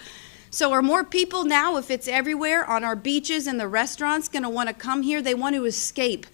So are more people now, if it's everywhere, on our beaches and the restaurants, going to want to come here? They want to escape.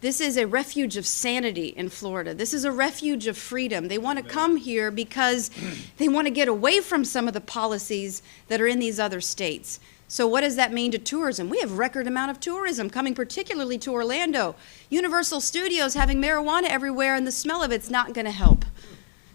This is a refuge of sanity in Florida. This is a refuge of freedom. They want to come here because they want to get away from some of the policies that are in these other states. So what does that mean to tourism? We have record amount of tourism coming particularly to Orlando. Universal Studios having marijuana everywhere, and the smell of it's not going to help.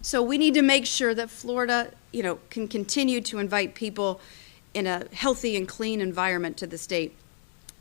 So we need to make sure that Florida, can continue to invite people in a healthy and clean environment to the state.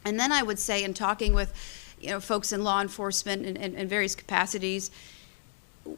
And then I would say, in talking with, folks in law enforcement and various capacities,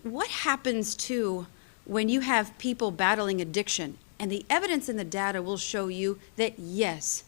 what happens too when you have people battling addiction? And the evidence in the data will show you that, yes,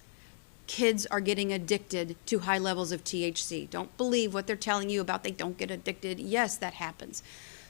kids are getting addicted to high levels of THC. Don't believe what they're telling you about they don't get addicted. Yes, that happens.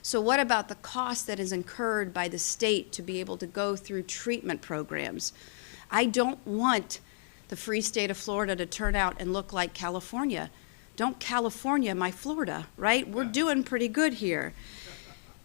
So what about the cost that is incurred by the state to be able to go through treatment programs? I don't want the free state of Florida to turn out and look like California. Don't California my Florida, right? We're doing pretty good here.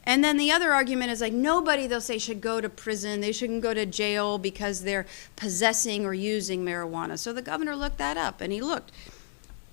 And then the other argument is nobody, they'll say, should go to prison. They shouldn't go to jail because they're possessing or using marijuana. So the governor looked that up, and he looked.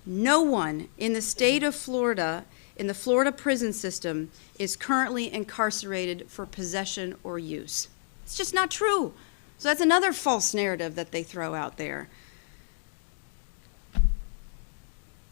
No one in the state of Florida, in the Florida prison system, is currently incarcerated for possession or use. It's just not true. So that's another false narrative that they throw out there.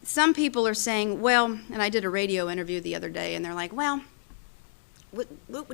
Some people are saying, well, and I did a radio interview the other day, and they're like, well,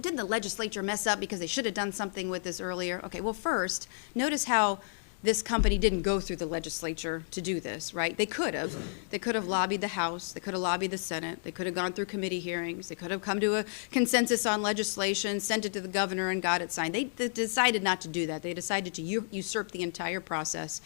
didn't the legislature mess up because they should have done something with this earlier? Okay, well, first, notice how this company didn't go through the legislature to do this, right? They could have. They could have lobbied the House. They could have lobbied the Senate. They could have gone through committee hearings. They could have come to a consensus on legislation, sent it to the governor, and got it signed. They decided not to do that. They decided to usurp the entire process,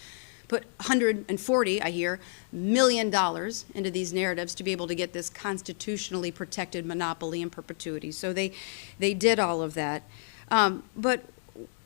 put $140, I hear, million into these narratives to be able to get this constitutionally protected monopoly in perpetuity. So they did all of that. But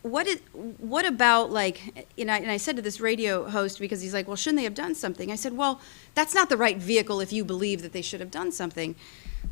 what about and I said to this radio host, because he's like, well, shouldn't they have done something? I said, well, that's not the right vehicle if you believe that they should have done something.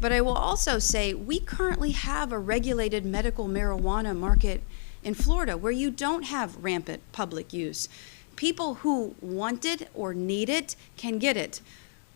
But I will also say we currently have a regulated medical marijuana market in Florida where you don't have rampant public use. People who want it or need it can get it.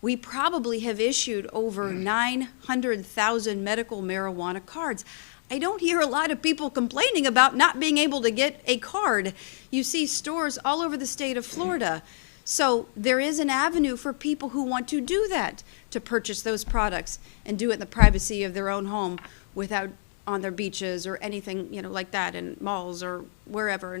We probably have issued over 900,000 medical marijuana cards. I don't hear a lot of people complaining about not being able to get a card. You see stores all over the state of Florida. So there is an avenue for people who want to do that, to purchase those products and do it in the privacy of their own home without on their beaches or anything, like that, in malls or wherever,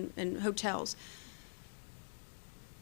in hotels.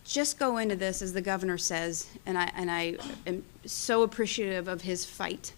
Just go into this, as the governor says, and I am so appreciative of his fight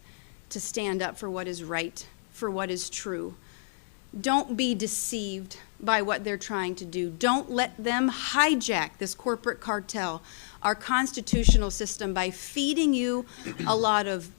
to stand up for what is right, for what is true. Don't be deceived by what they're trying to do. Don't let them hijack this corporate cartel, our constitutional system, by feeding you a lot of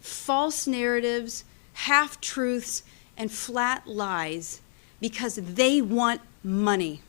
false narratives, half-truths, and flat lies, because they want money.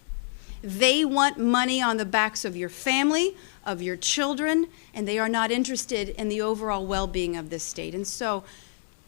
They want money on the backs of your family, of your children, and they are not interested in the overall well-being of this state. And so,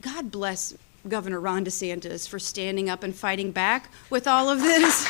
God bless Governor Ron DeSantis for standing up and fighting back with all of this.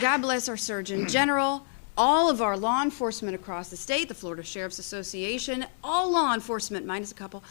God bless our Surgeon General, all of our law enforcement across the state, the Florida Sheriff's Association, all law enforcement, minus a couple,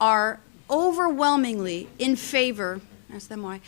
are overwhelmingly in favor, ask them why,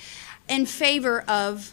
in favor of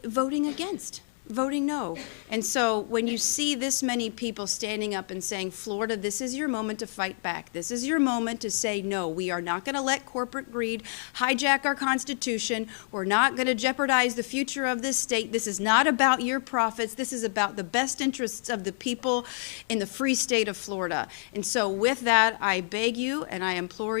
voting against, voting no. And so when you see this many people standing up and saying, Florida, this is your moment to fight back. This is your moment to say, no, we are not going to let corporate greed hijack our Constitution. We're not going to jeopardize the future of this state. This is not about your profits. This is about the best interests of the people in the free state of Florida. And so with that, I beg you and I implore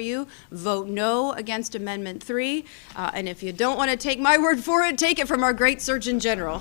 you, vote no against Amendment 3. And if you don't want to take my word for it, take it from our great Surgeon General.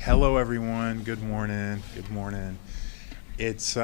Hello, everyone. Good morning. Good morning. This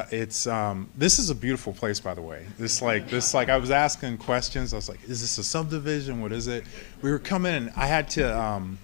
is a beautiful place, by the way. I was asking questions. I was like, is this a subdivision? What is it? We were coming in. I had kind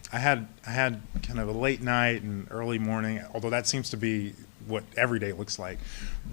of a late night and early morning, although that seems to be what every day looks like.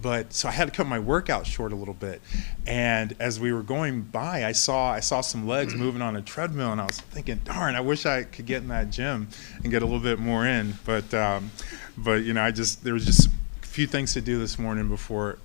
But so I had to cut my workout short a little bit. And as we were going by, I saw some legs moving on a treadmill, and I was thinking, darn, I wish I could get in that gym and get a little bit more in. But you know, there was just a few things to do this morning before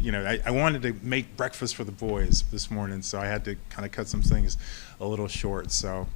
you know, I wanted to make breakfast for the boys this morning, so I had to kind of cut some things a little short. So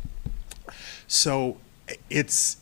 this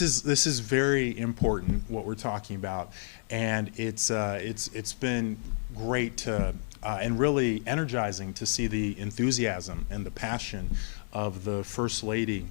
is very important what we're talking about, and it's been great to and really energizing to see the enthusiasm and the passion of the First Lady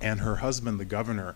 and her husband, the governor.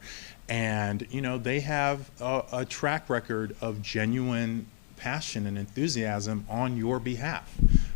And you know, they have a track record of genuine passion and enthusiasm on your behalf,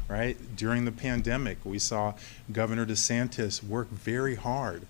right? During the pandemic, we saw Governor DeSantis work very hard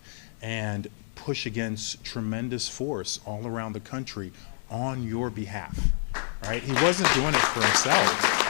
and push against tremendous force all around the country on your behalf, right? He wasn't doing it for himself.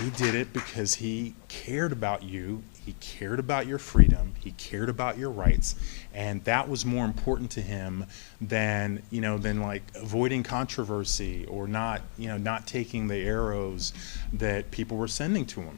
He did it because he cared about you, he cared about your freedom, he cared about your rights, and that was more important to him than, you know, than like avoiding controversy or not, you know, not taking the arrows that people were sending to him.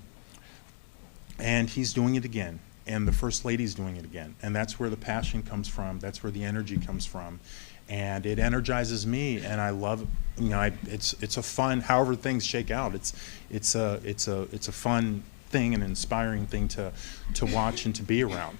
And he's doing it again. And the First Lady's doing it again. And that's where the passion comes from. That's where the energy comes from. And it energizes me, and I love, you know, it's a fun, however things shake out, it's a fun thing, an inspiring thing to watch and to be around.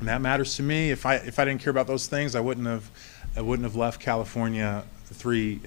And that matters to me. If I didn't care about those things, I wouldn't have left California 3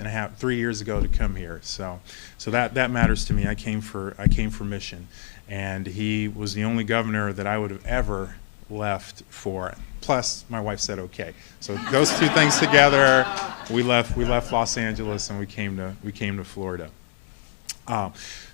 years ago to come here. So that matters to me. I came for mission. And he was the only governor that I would have ever left for. Plus, my wife said okay. So those two things together, we left Los Angeles and we came to Florida.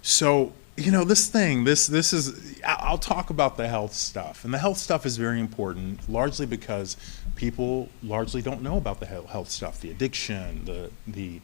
So you know, this is, I'll talk about the health stuff, and the health stuff is very important, largely because people largely don't know about the health stuff, the addiction, the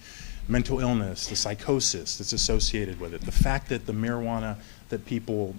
mental illness, the psychosis that's associated with it, the fact that the marijuana that people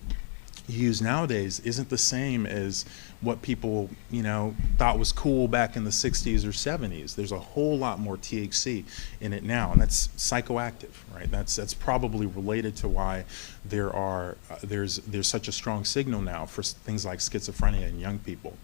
use nowadays isn't the same as what people, you know, thought was cool back in the 60s or 70s. There's a whole lot more THC in it now, and that's psychoactive, right? That's probably related to why there's such a strong signal now for things like schizophrenia in young people.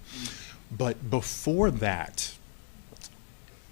But before that,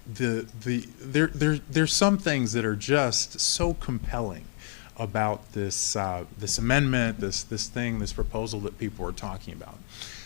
there's some things that are just so compelling about this amendment, this proposal that people are talking about.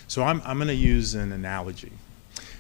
So I'm going to use an analogy.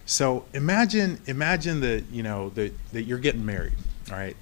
So imagine that, you know, that you're getting married, all right?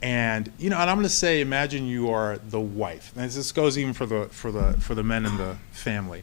And you know, and I'm going to say, imagine you are the wife. And this goes even for the men in the family,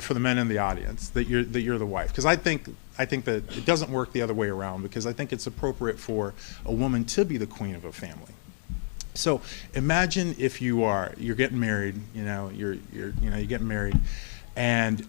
for the men in the audience, that you're the wife. Because I think that it doesn't work the other way around, because I think it's appropriate for a woman to be the queen of a family. So imagine if you're getting married, you know, you're getting married, and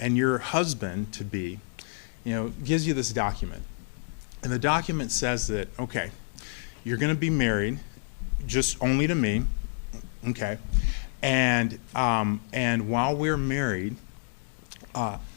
your husband to be, you know, gives you this document, and the document says that, okay, you're going to be married just only to me, okay, and while we're married,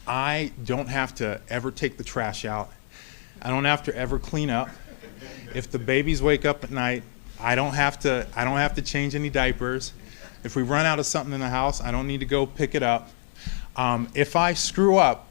I don't have to ever take the trash out, I don't have to ever clean up. If the babies wake up at night, I don't have to change any diapers. If we run out of something in the house, I don't need to go pick it up. If I screw up,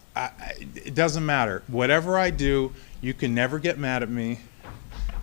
it doesn't matter. Whatever I do, you can never get mad at me.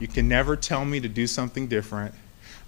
You can never tell me to do something different.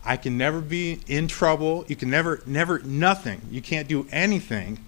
I can never be in trouble. You can never, nothing. You can't do anything,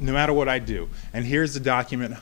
no matter what I do. And here's the document,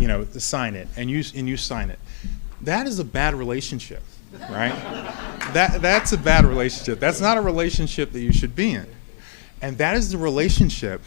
you know, sign it, and you sign it. That is a bad relationship, right? That's a bad relationship. That's not a relationship that you should be in. And that is the relationship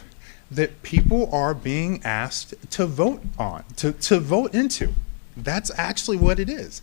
that people are being asked to vote on, to vote into. That's actually what it is.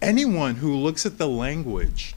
Anyone who looks at the language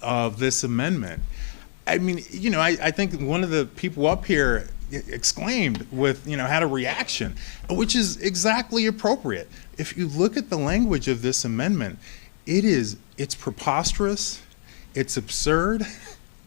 of this amendment, I mean, you know, I think one of the people up here exclaimed with, you know, had a reaction, which is exactly appropriate. If you look at the language of this amendment, it's preposterous, it's absurd,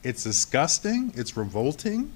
it's disgusting, it's revolting.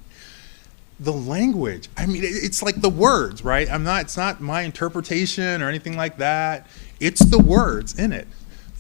The language, I mean, it's like the words, right? It's not my interpretation or anything like that. It's the words in it.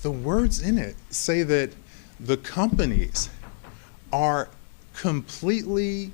The words in it say that the companies are completely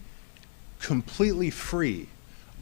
free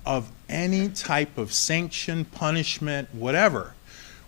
of any type of sanction, punishment, whatever.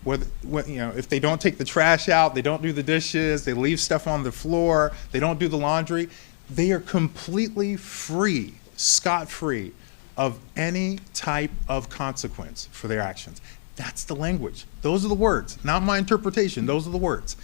Whether, if they don't take the trash out, they don't do the dishes, they leave stuff on the floor, they don't do the laundry, they are completely free, scot-free of any type of consequence for their actions. That's the language. Those are the words, not my interpretation. Those are the words.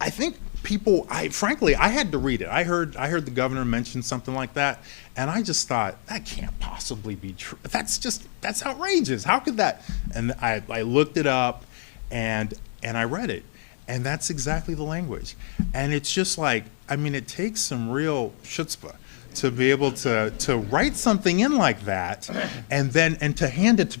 I think people, frankly, I had to read it. I heard the governor mention something like that, and I just thought, that can't possibly be true. That's outrageous. How could that? And I looked it up, and I read it, and that's exactly the language. And it's just like, I mean, it takes some real chutzpah to be able to write something in like that, and to hand it to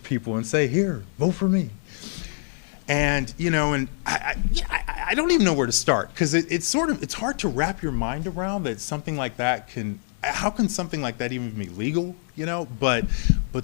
people and say, here, vote for me. And I don't even know where to start, because it's hard to wrap your mind around that something like that how can something like that even be legal, but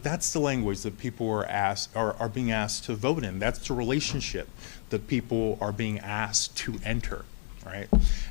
that's the language that people are being asked to vote in. That's the relationship that people are being asked to enter, right?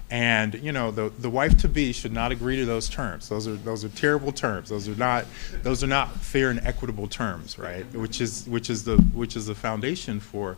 And the wife-to-be should not agree to those terms. Those are terrible terms. Those are not fair and equitable terms, right? Which is the foundation for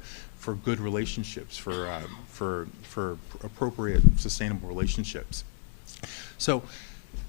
good relationships, for appropriate, sustainable relationships. So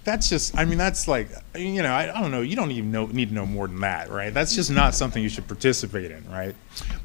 that's just, that's like, I don't know, you don't even need to know more than that, right? That's just not something you should participate in, right?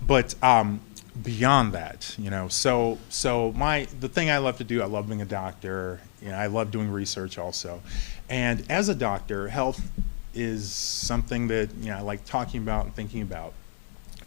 But beyond that, so the thing I love to do, I love being a doctor, I love doing research also. And as a doctor, health is something that, I like talking about and thinking about,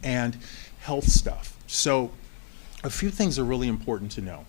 and health stuff. So a few things are really important to know.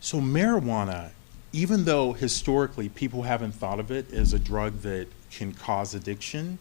So marijuana, even though historically people haven't thought of it as a drug that can cause addiction,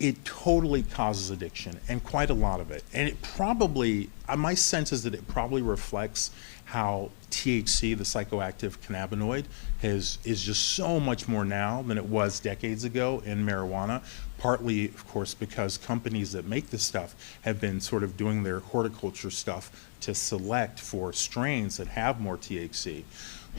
it totally causes addiction, and quite a lot of it. And it probably, my sense is that it probably reflects how THC, the psychoactive cannabinoid, is just so much more now than it was decades ago in marijuana, partly, of course, because companies that make this stuff have been sort of doing their horticulture stuff to select for strains that have more THC.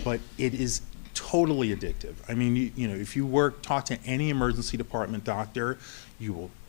But it is totally addictive. I mean, if you talk to any emergency department doctor,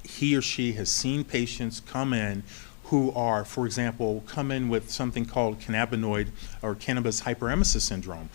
he or she has seen patients come in who are, for example, come in with something called cannabinoid or cannabis hyperemesis syndrome.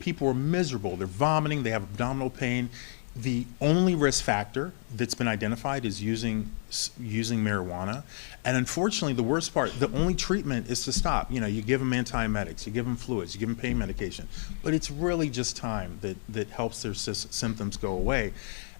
People are miserable. They're vomiting. They have abdominal pain. The only risk factor that's been identified is using marijuana. And unfortunately, the worst part, the only treatment is to stop. You give them antiemetics, you give them fluids, you give them pain medication. But it's really just time that helps their symptoms go away.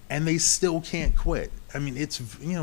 And they still can't quit. I mean, it's,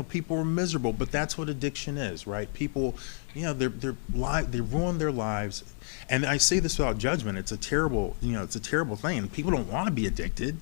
people are miserable, but that's what addiction is, right? People, they ruin their lives. And I say this without judgment. It's a terrible thing. And people don't want to be addicted.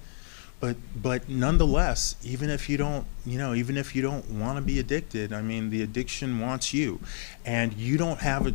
But nonetheless, even if you don't want to be addicted, I mean, the addiction wants you, and you don't have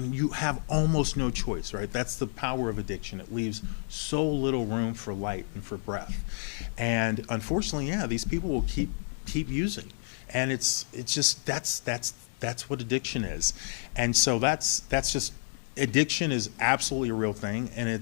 you have almost no choice, right? That's the power of addiction. It leaves so little room for light and for breath, and unfortunately, these people will keep using, and it's just that's what addiction is, and so that's just addiction is absolutely a real thing, and it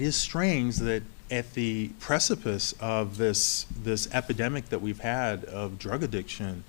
is strange that at the precipice of this epidemic that we've had of drug addiction,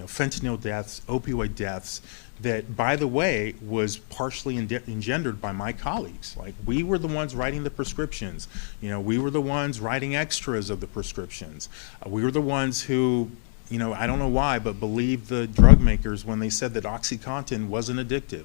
fentanyl deaths, opioid deaths, that, by the way, was partially engendered by my colleagues. Like, we were the ones writing the prescriptions. We were the ones writing extras of the prescriptions. We were the ones who, I don't know why, but believed the drug makers when they said that OxyContin wasn't addictive.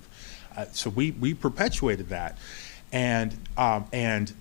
So we perpetuated that. And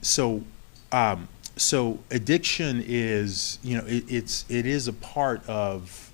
so addiction is, it is a part of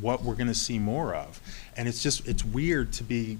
what we're going to see more of, and it's weird to be,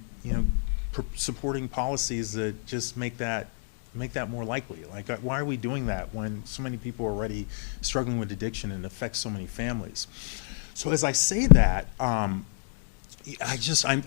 supporting policies that just make that more likely. Like, why are we doing that when so many people are already struggling with addiction and it affects so many families? So as I say that, I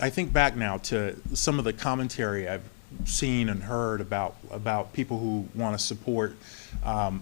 think back now to some of the commentary I've seen and heard about people who want to support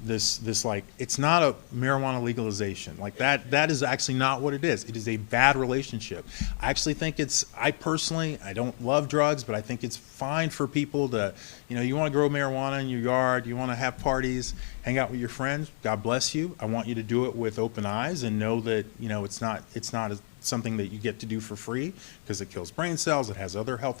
this like, it's not a marijuana legalization. Like that is actually not what it is. It is a bad relationship. I actually think I personally don't love drugs, but I think it's fine for people to, you want to grow marijuana in your yard, you want to have parties, hang out with your friends, God bless you. I want you to do it with open eyes and know that, it's not something that you get to do for free, because it kills brain cells, it has other health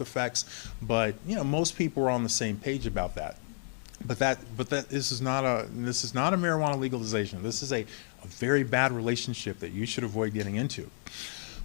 effects. But most people are on the same page about that. But this is not a marijuana legalization. This is a very bad relationship that you should avoid getting into.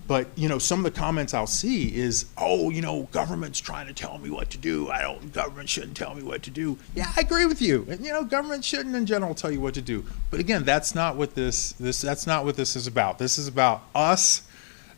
But some of the comments I'll see is, government's trying to tell me what to do. Government shouldn't tell me what to do. Yeah, I agree with you. And government shouldn't in general tell you what to do. But again, that's not what this is about. This is about us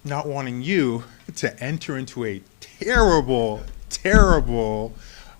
not wanting you to enter into a terrible, terrible,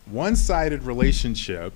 one-sided relationship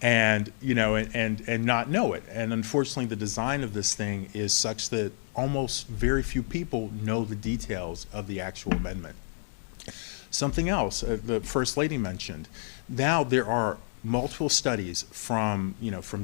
and not know it. And unfortunately, the design of this thing is such that almost very few people know the details of the actual amendment. Something else the First Lady mentioned. Now there are multiple studies from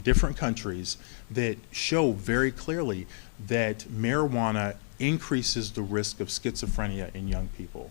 different countries that show very clearly that marijuana increases the risk of schizophrenia in young people.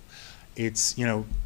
It's,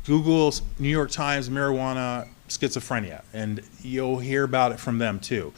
Google's New York Times marijuana schizophrenia, and you'll hear about it from them too.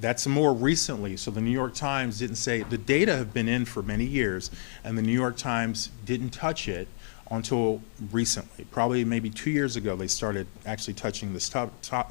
That's more recently, so the New York Times didn't say, the data have been in for many years, and the New York Times didn't touch it until recently. Probably maybe 2 years ago they started actually touching this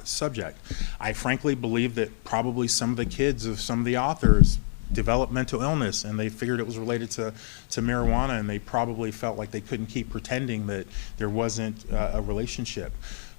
subject. I frankly believe that probably some of the kids of some of the authors developed mental illness and they figured it was related to marijuana, and they probably felt like they couldn't keep pretending that there wasn't a relationship.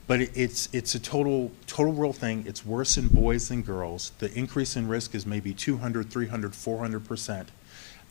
But it's a total real thing. It's worse in boys than girls. The increase in risk is maybe 200, 300, 400%.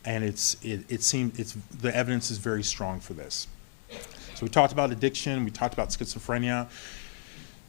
And the evidence is very strong for this. So we talked about addiction, we talked about schizophrenia.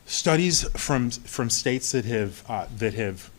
Studies from states that have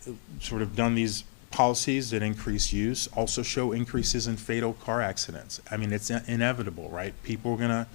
sort of done these policies that increase use also show increases in fatal car accidents. I mean, it's inevitable, right? People are gonna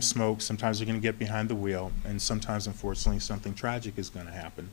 smoke, sometimes they're gonna get behind the wheel, and sometimes, unfortunately, something tragic is gonna happen.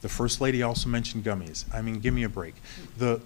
The First Lady also mentioned gummies. I mean, give me a break. I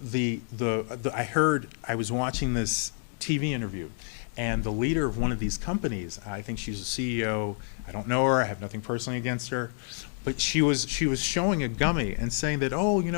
was watching this TV interview, and the leader of one of these companies, I think she's a CEO, I don't know her, I have nothing personally against her, but she was showing a gummy and saying that,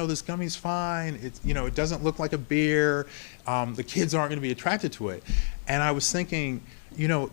this gummy's fine, it doesn't look like a beer, the kids aren't gonna be attracted to it. And I was thinking,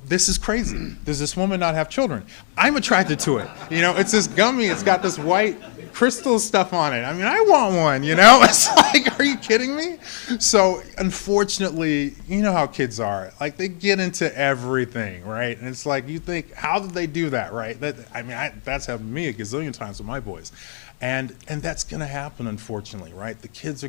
this is crazy. Does this woman not have children? I'm attracted to it. It's this gummy, it's got this white crystal stuff on it. I mean, I want one, It's like, are you kidding me? So unfortunately, you know how kids are. Like, they get into everything, right? And it's like, you think, how did they do that, right? That's happened to me a gazillion times with my boys. And that's gonna happen, unfortunately, right? The kids are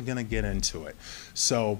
gonna get into it. So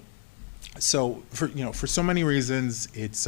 for so many reasons, it's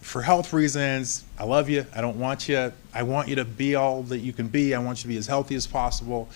for health reasons. I love you. I don't want you. I want you to be all that you can be. I want you to be as healthy as possible.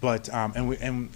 But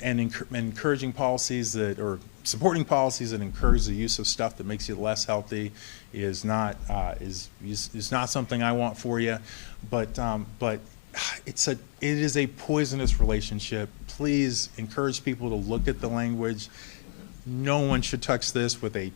encouraging policies or supporting policies that encourage the use of stuff that makes you less healthy is not something I want for you. But it is a poisonous relationship. Please encourage people to look at the language. No one should touch this with a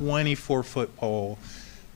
24-foot pole.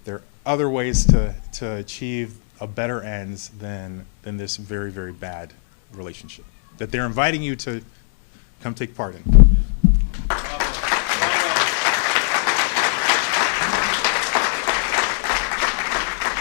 There are other ways to achieve a better ends than this very, very bad relationship that they're inviting you to come take part in.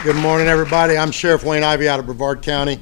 Good morning, everybody. I'm Sheriff Wayne Ivey out of Brevard County,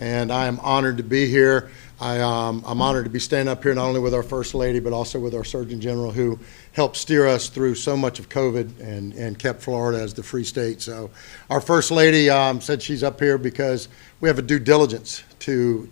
and I am honored to be here. I'm honored to be standing up here not only with our First Lady, but also with our Surgeon General, who helped steer us through so much of COVID and kept Florida as the free state. So our First Lady said she's up here because we have a due diligence to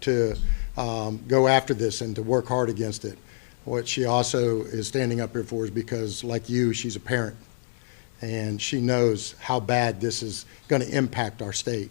go after this and to work hard against it. What she also is standing up here for is because, like you, she's a parent, and she knows how bad this is going to impact our state.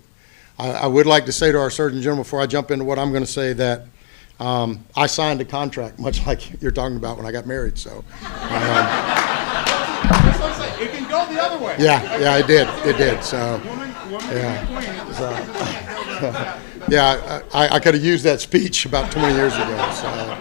I would like to say to our Surgeon General, before I jump into what I'm going to say, that I signed a contract, much like you're talking about when I got married. So It can go the other way. Yeah, it did. It did. So, Yeah. yeah, I could have used that speech about 20 years ago. So,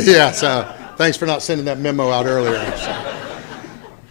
yeah. So, thanks for not sending that memo out earlier.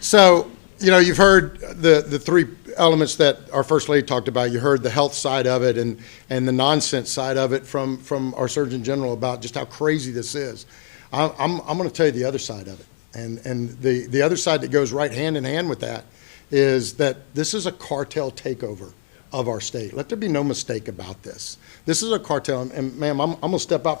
So, you've heard the three elements that our First Lady talked about. You heard the health side of it and the nonsense side of it from our Surgeon General about just how crazy this is. I'm going to tell you the other side of it. And the other side that goes right hand in hand with that is that this is a cartel takeover of our state. Let there be no mistake about this. This is a cartel, and ma'am, I'm going to step out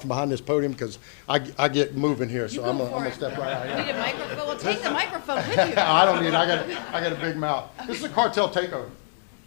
from behind this podium because I get moving here, so I'm going to step right out. You need a microphone? Well, take the microphone with you. I don't need it. I got a big mouth. This is a cartel takeover.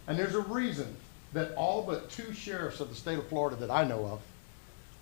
And there's a reason that all but 2 sheriffs of the state of Florida that I know of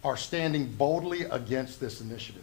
are standing boldly against this initiative.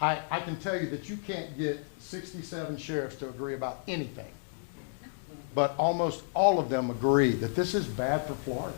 I can tell you that you can't get 67 sheriffs to agree about anything. But almost all of them agree that this is bad for Florida.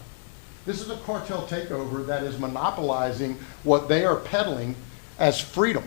This is a cartel takeover that is monopolizing what they are peddling as freedom.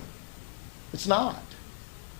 It's not.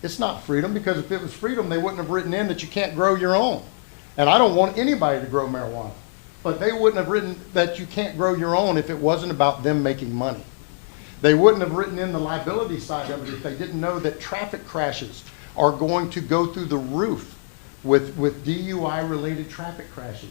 It's not freedom, because if it was freedom, they wouldn't have written in that you can't grow your own. And I don't want anybody to grow marijuana. But they wouldn't have written that you can't grow your own if it wasn't about them making money. They wouldn't have written in the liability side of it if they didn't know that traffic crashes are going to go through the roof with DUI-related traffic crashes.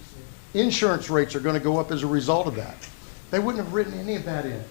Insurance rates are going to go up as a result of that. They wouldn't have written any of that in.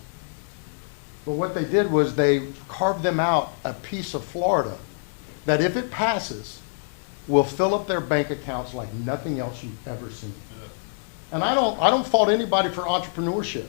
But what they did was they carved them out a piece of Florida that, if it passes, will fill up their bank accounts like nothing else you've ever seen. And I don't fault anybody for entrepreneurship,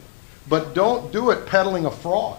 but don't do it peddling a fraud.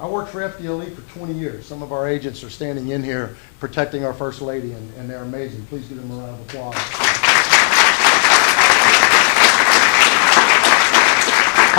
I worked for FDLE for 20 years. Some of our agents are standing in here protecting our First Lady, and they're amazing. Please give them a round of applause.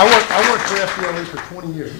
I worked for FDLE for 20 years,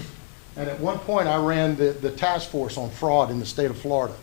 and at one point I ran the task force on fraud in the state of Florida.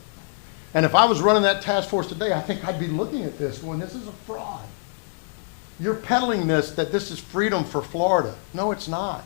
And if I was running that task force today, I think I'd be looking at this going, this is a fraud. You're peddling this, that this is freedom for Florida. No, it's not.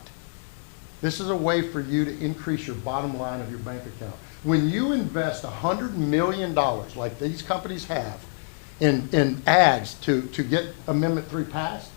This is a way for you to increase your bottom line of your bank account. When you invest $100 million, like these companies have, in ads to get Amendment 3 passed,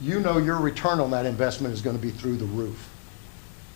you know your return on that investment is going to be through the roof.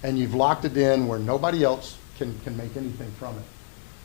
And you've locked it in where nobody else can make anything from it.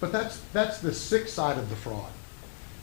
But that's the sick side of the fraud.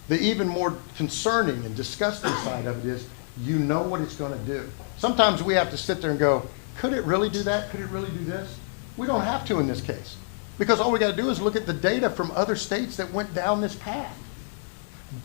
The even more concerning and disgusting side of it is you know what it's going to do. Sometimes we have to sit there and go, could it really do that? Could it really do this? We don't have to in this case, because all we got to do is look at the data from other states that went down this path.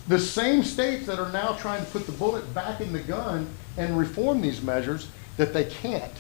The same states that are now trying to put the bullet back in the gun and reform these measures, that they can't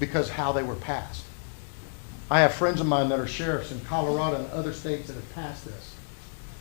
because how they were passed. I have friends of mine that are sheriffs in Colorado and other states that have passed this,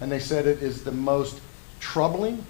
and they said it is the most troubling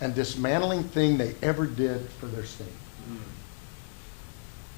and dismantling thing they ever did for their state.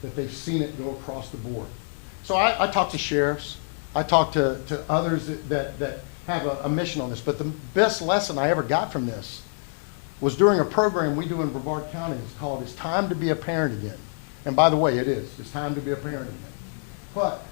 That they've seen it go across the board. So I talk to sheriffs, I talk to others that have a mission on this, but the best lesson I ever got from this was during a program we do in Brevard County. It's called It's Time to Be a Parent Again. And by the way, it is. It's time to be a parent again. But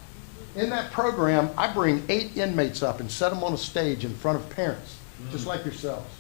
in that program, I bring 8 inmates up and set them on a stage in front of parents, just like yourselves.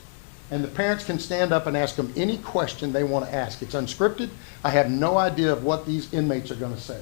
And the parents can stand up and ask them any question they want to ask. It's unscripted. I have no idea of what these inmates are going to say.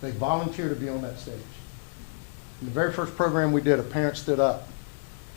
They volunteer to be on that stage. In the very first program we did, a parent stood up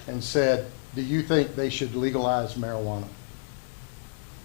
and said, do you think they should legalize marijuana?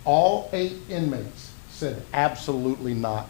All 8 inmates said absolutely not.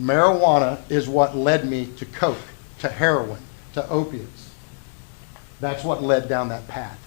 Marijuana is what led me to coke, to heroin, to opiates. That's what led down that path.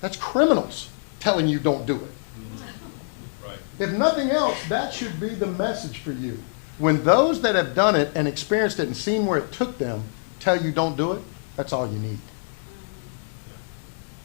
That's criminals telling you don't do it. Right. If nothing else, that should be the message for you. When those that have done it and experienced it and seen where it took them tell you don't do it, that's all you need.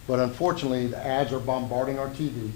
But unfortunately, the ads are bombarding our TVs.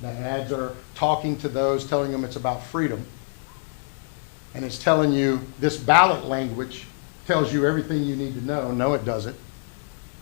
The ads are talking to those, telling them it's about freedom. And it's telling you this ballot language tells you everything you need to know. No, it doesn't.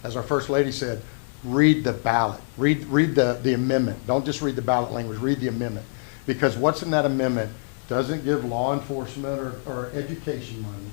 As our First Lady said, read the ballot. Read the amendment. Don't just read the ballot language. Read the amendment. Because what's in that amendment doesn't give law enforcement or education money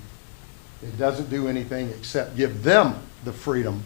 It doesn't do anything except give them the freedom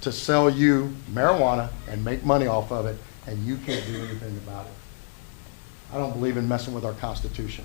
to sell you marijuana and make money off of it, and you can't do anything about it. I don't believe in messing with our Constitution.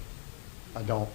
I don't.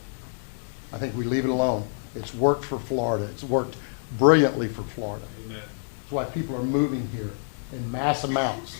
I think we leave it alone. It's worked for Florida. It's worked brilliantly for Florida. Amen. That's why people are moving here in mass amounts.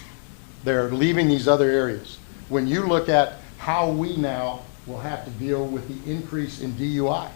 They're leaving these other areas. When you look at how we now will have to deal with the increase in DUI.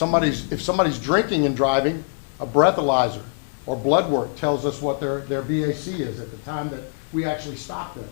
If somebody's drinking and driving, a breathalyzer or blood work tells us what their BAC is at the time that we actually stop them.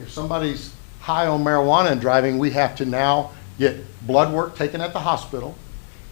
If somebody's high on marijuana and driving, we have to now get blood work taken at the hospital,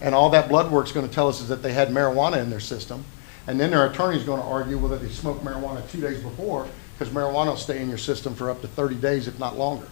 and all that blood work's going to tell us is that they had marijuana in their system, and then their attorney's going to argue whether they smoked marijuana 2 days before, because marijuana will stay in your system for up to 30 days, if not longer.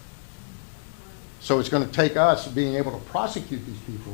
So it's going to take us being able to prosecute these people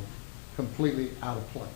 completely out of play.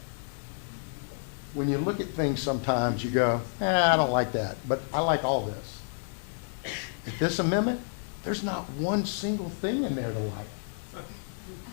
When you look at things sometimes, you go, I don't like that, but I like all this. With this amendment, there's not one single thing in there to like.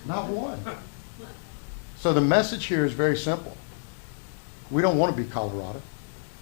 Not one. So the message here is very simple. We don't want to be Colorado.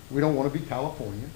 We don't want to be California.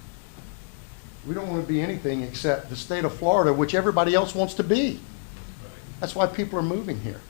We don't want to be anything except the state of Florida, which everybody else wants to be. That's why people are moving here.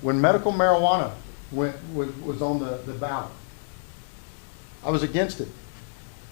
When medical marijuana was on the ballot, I was against it.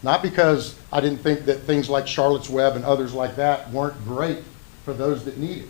Not because I didn't think that things like Charlotte's Web and others like that weren't great for those that need it,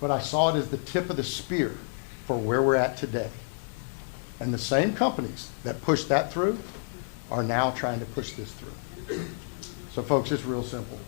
but I saw it as the tip of the spear for where we're at today. And the same companies that pushed that through are now trying to push this through. So folks, it's real simple.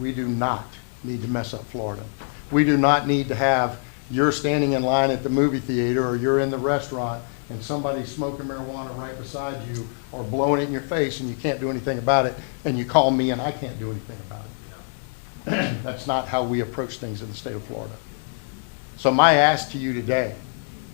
We do not need to mess up Florida. We do not need to have you're standing in line at the movie theater or you're in the restaurant and somebody's smoking marijuana right beside you or blowing it in your face and you can't do anything about it, and you call me and I can't do anything about it. That's not how we approach things in the state of Florida. So my ask to you today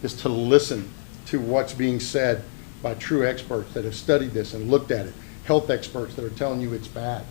is to listen to what's being said by true experts that have studied this and looked at it, health experts that are telling you it's bad,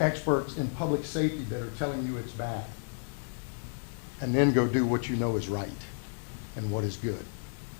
experts in public safety that are telling you it's bad, and then go do what you know is right and what is good,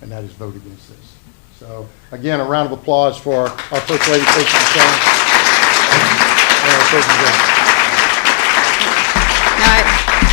and that is vote against this. So again, a round of applause for our First Lady, Casey DeSantis, and our Surgeon General. Now,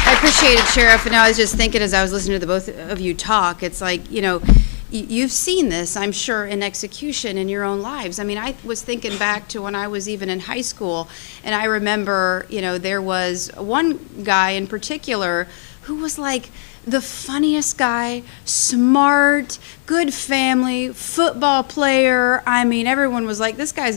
I appreciate it, Sheriff, and I was just thinking as I was listening to the both of you talk, it's like, you know, you've seen this, I'm sure, in execution in your own lives. I mean, I was thinking back to when I was even in high school, and I remember, you know, there was one guy in particular who was like the funniest guy, smart, good family, football player. I mean, everyone was like, this guy's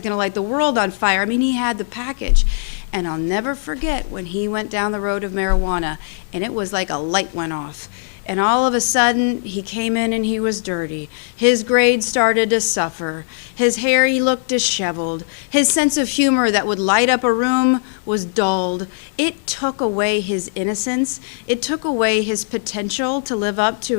going to light the world on fire. I mean, he had the package. And I'll never forget when he went down the road of marijuana, and it was like a light went off. And all of a sudden, he came in and he was dirty. His grades started to suffer. His hair, he looked disheveled. His sense of humor that would light up a room was dulled. It took away his innocence. It took away his potential to live up to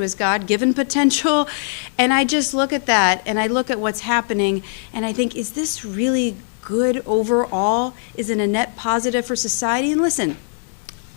his God-given potential. And I just look at that, and I look at what's happening, and I think, is this really good overall? Is it a net positive for society? And listen,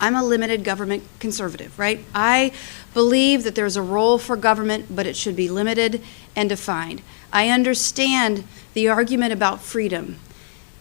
I'm a limited government conservative, right? I believe that there's a role for government, but it should be limited and defined. I understand the argument about freedom.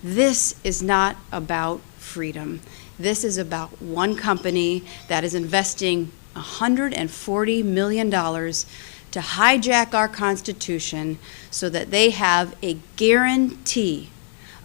This is not about freedom. This is about one company that is investing $140 million to hijack our Constitution so that they have a guarantee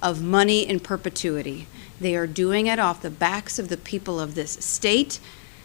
of money in perpetuity. They are doing it off the backs of the people of this state.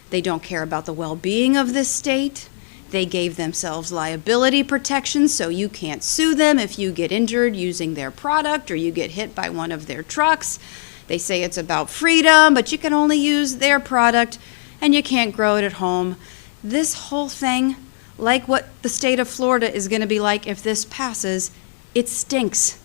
They don't care about the well-being of this state. They gave themselves liability protection so you can't sue them if you get injured using their product or you get hit by one of their trucks. They say it's about freedom, but you can only use their product and you can't grow it at home. This whole thing, like what the state of Florida is going to be like if this passes, it stinks.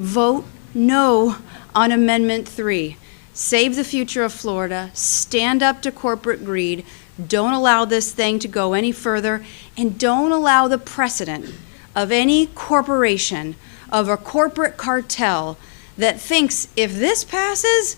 Vote no on Amendment 3. Save the future of Florida. Stand up to corporate greed. Don't allow this thing to go any further. And don't allow the precedent of any corporation, of a corporate cartel that thinks if this passes,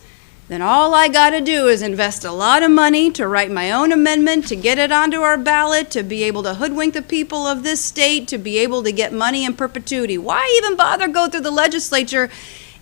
then all I got to do is invest a lot of money to write my own amendment, to get it onto our ballot, to be able to hoodwink the people of this state, to be able to get money in perpetuity. Why even bother go through the legislature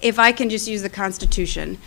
if I can just use the Constitution?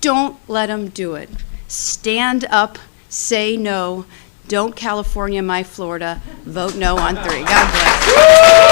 Don't let them do it. Stand up, say no. Don't California my Florida. Vote no on 3. God bless.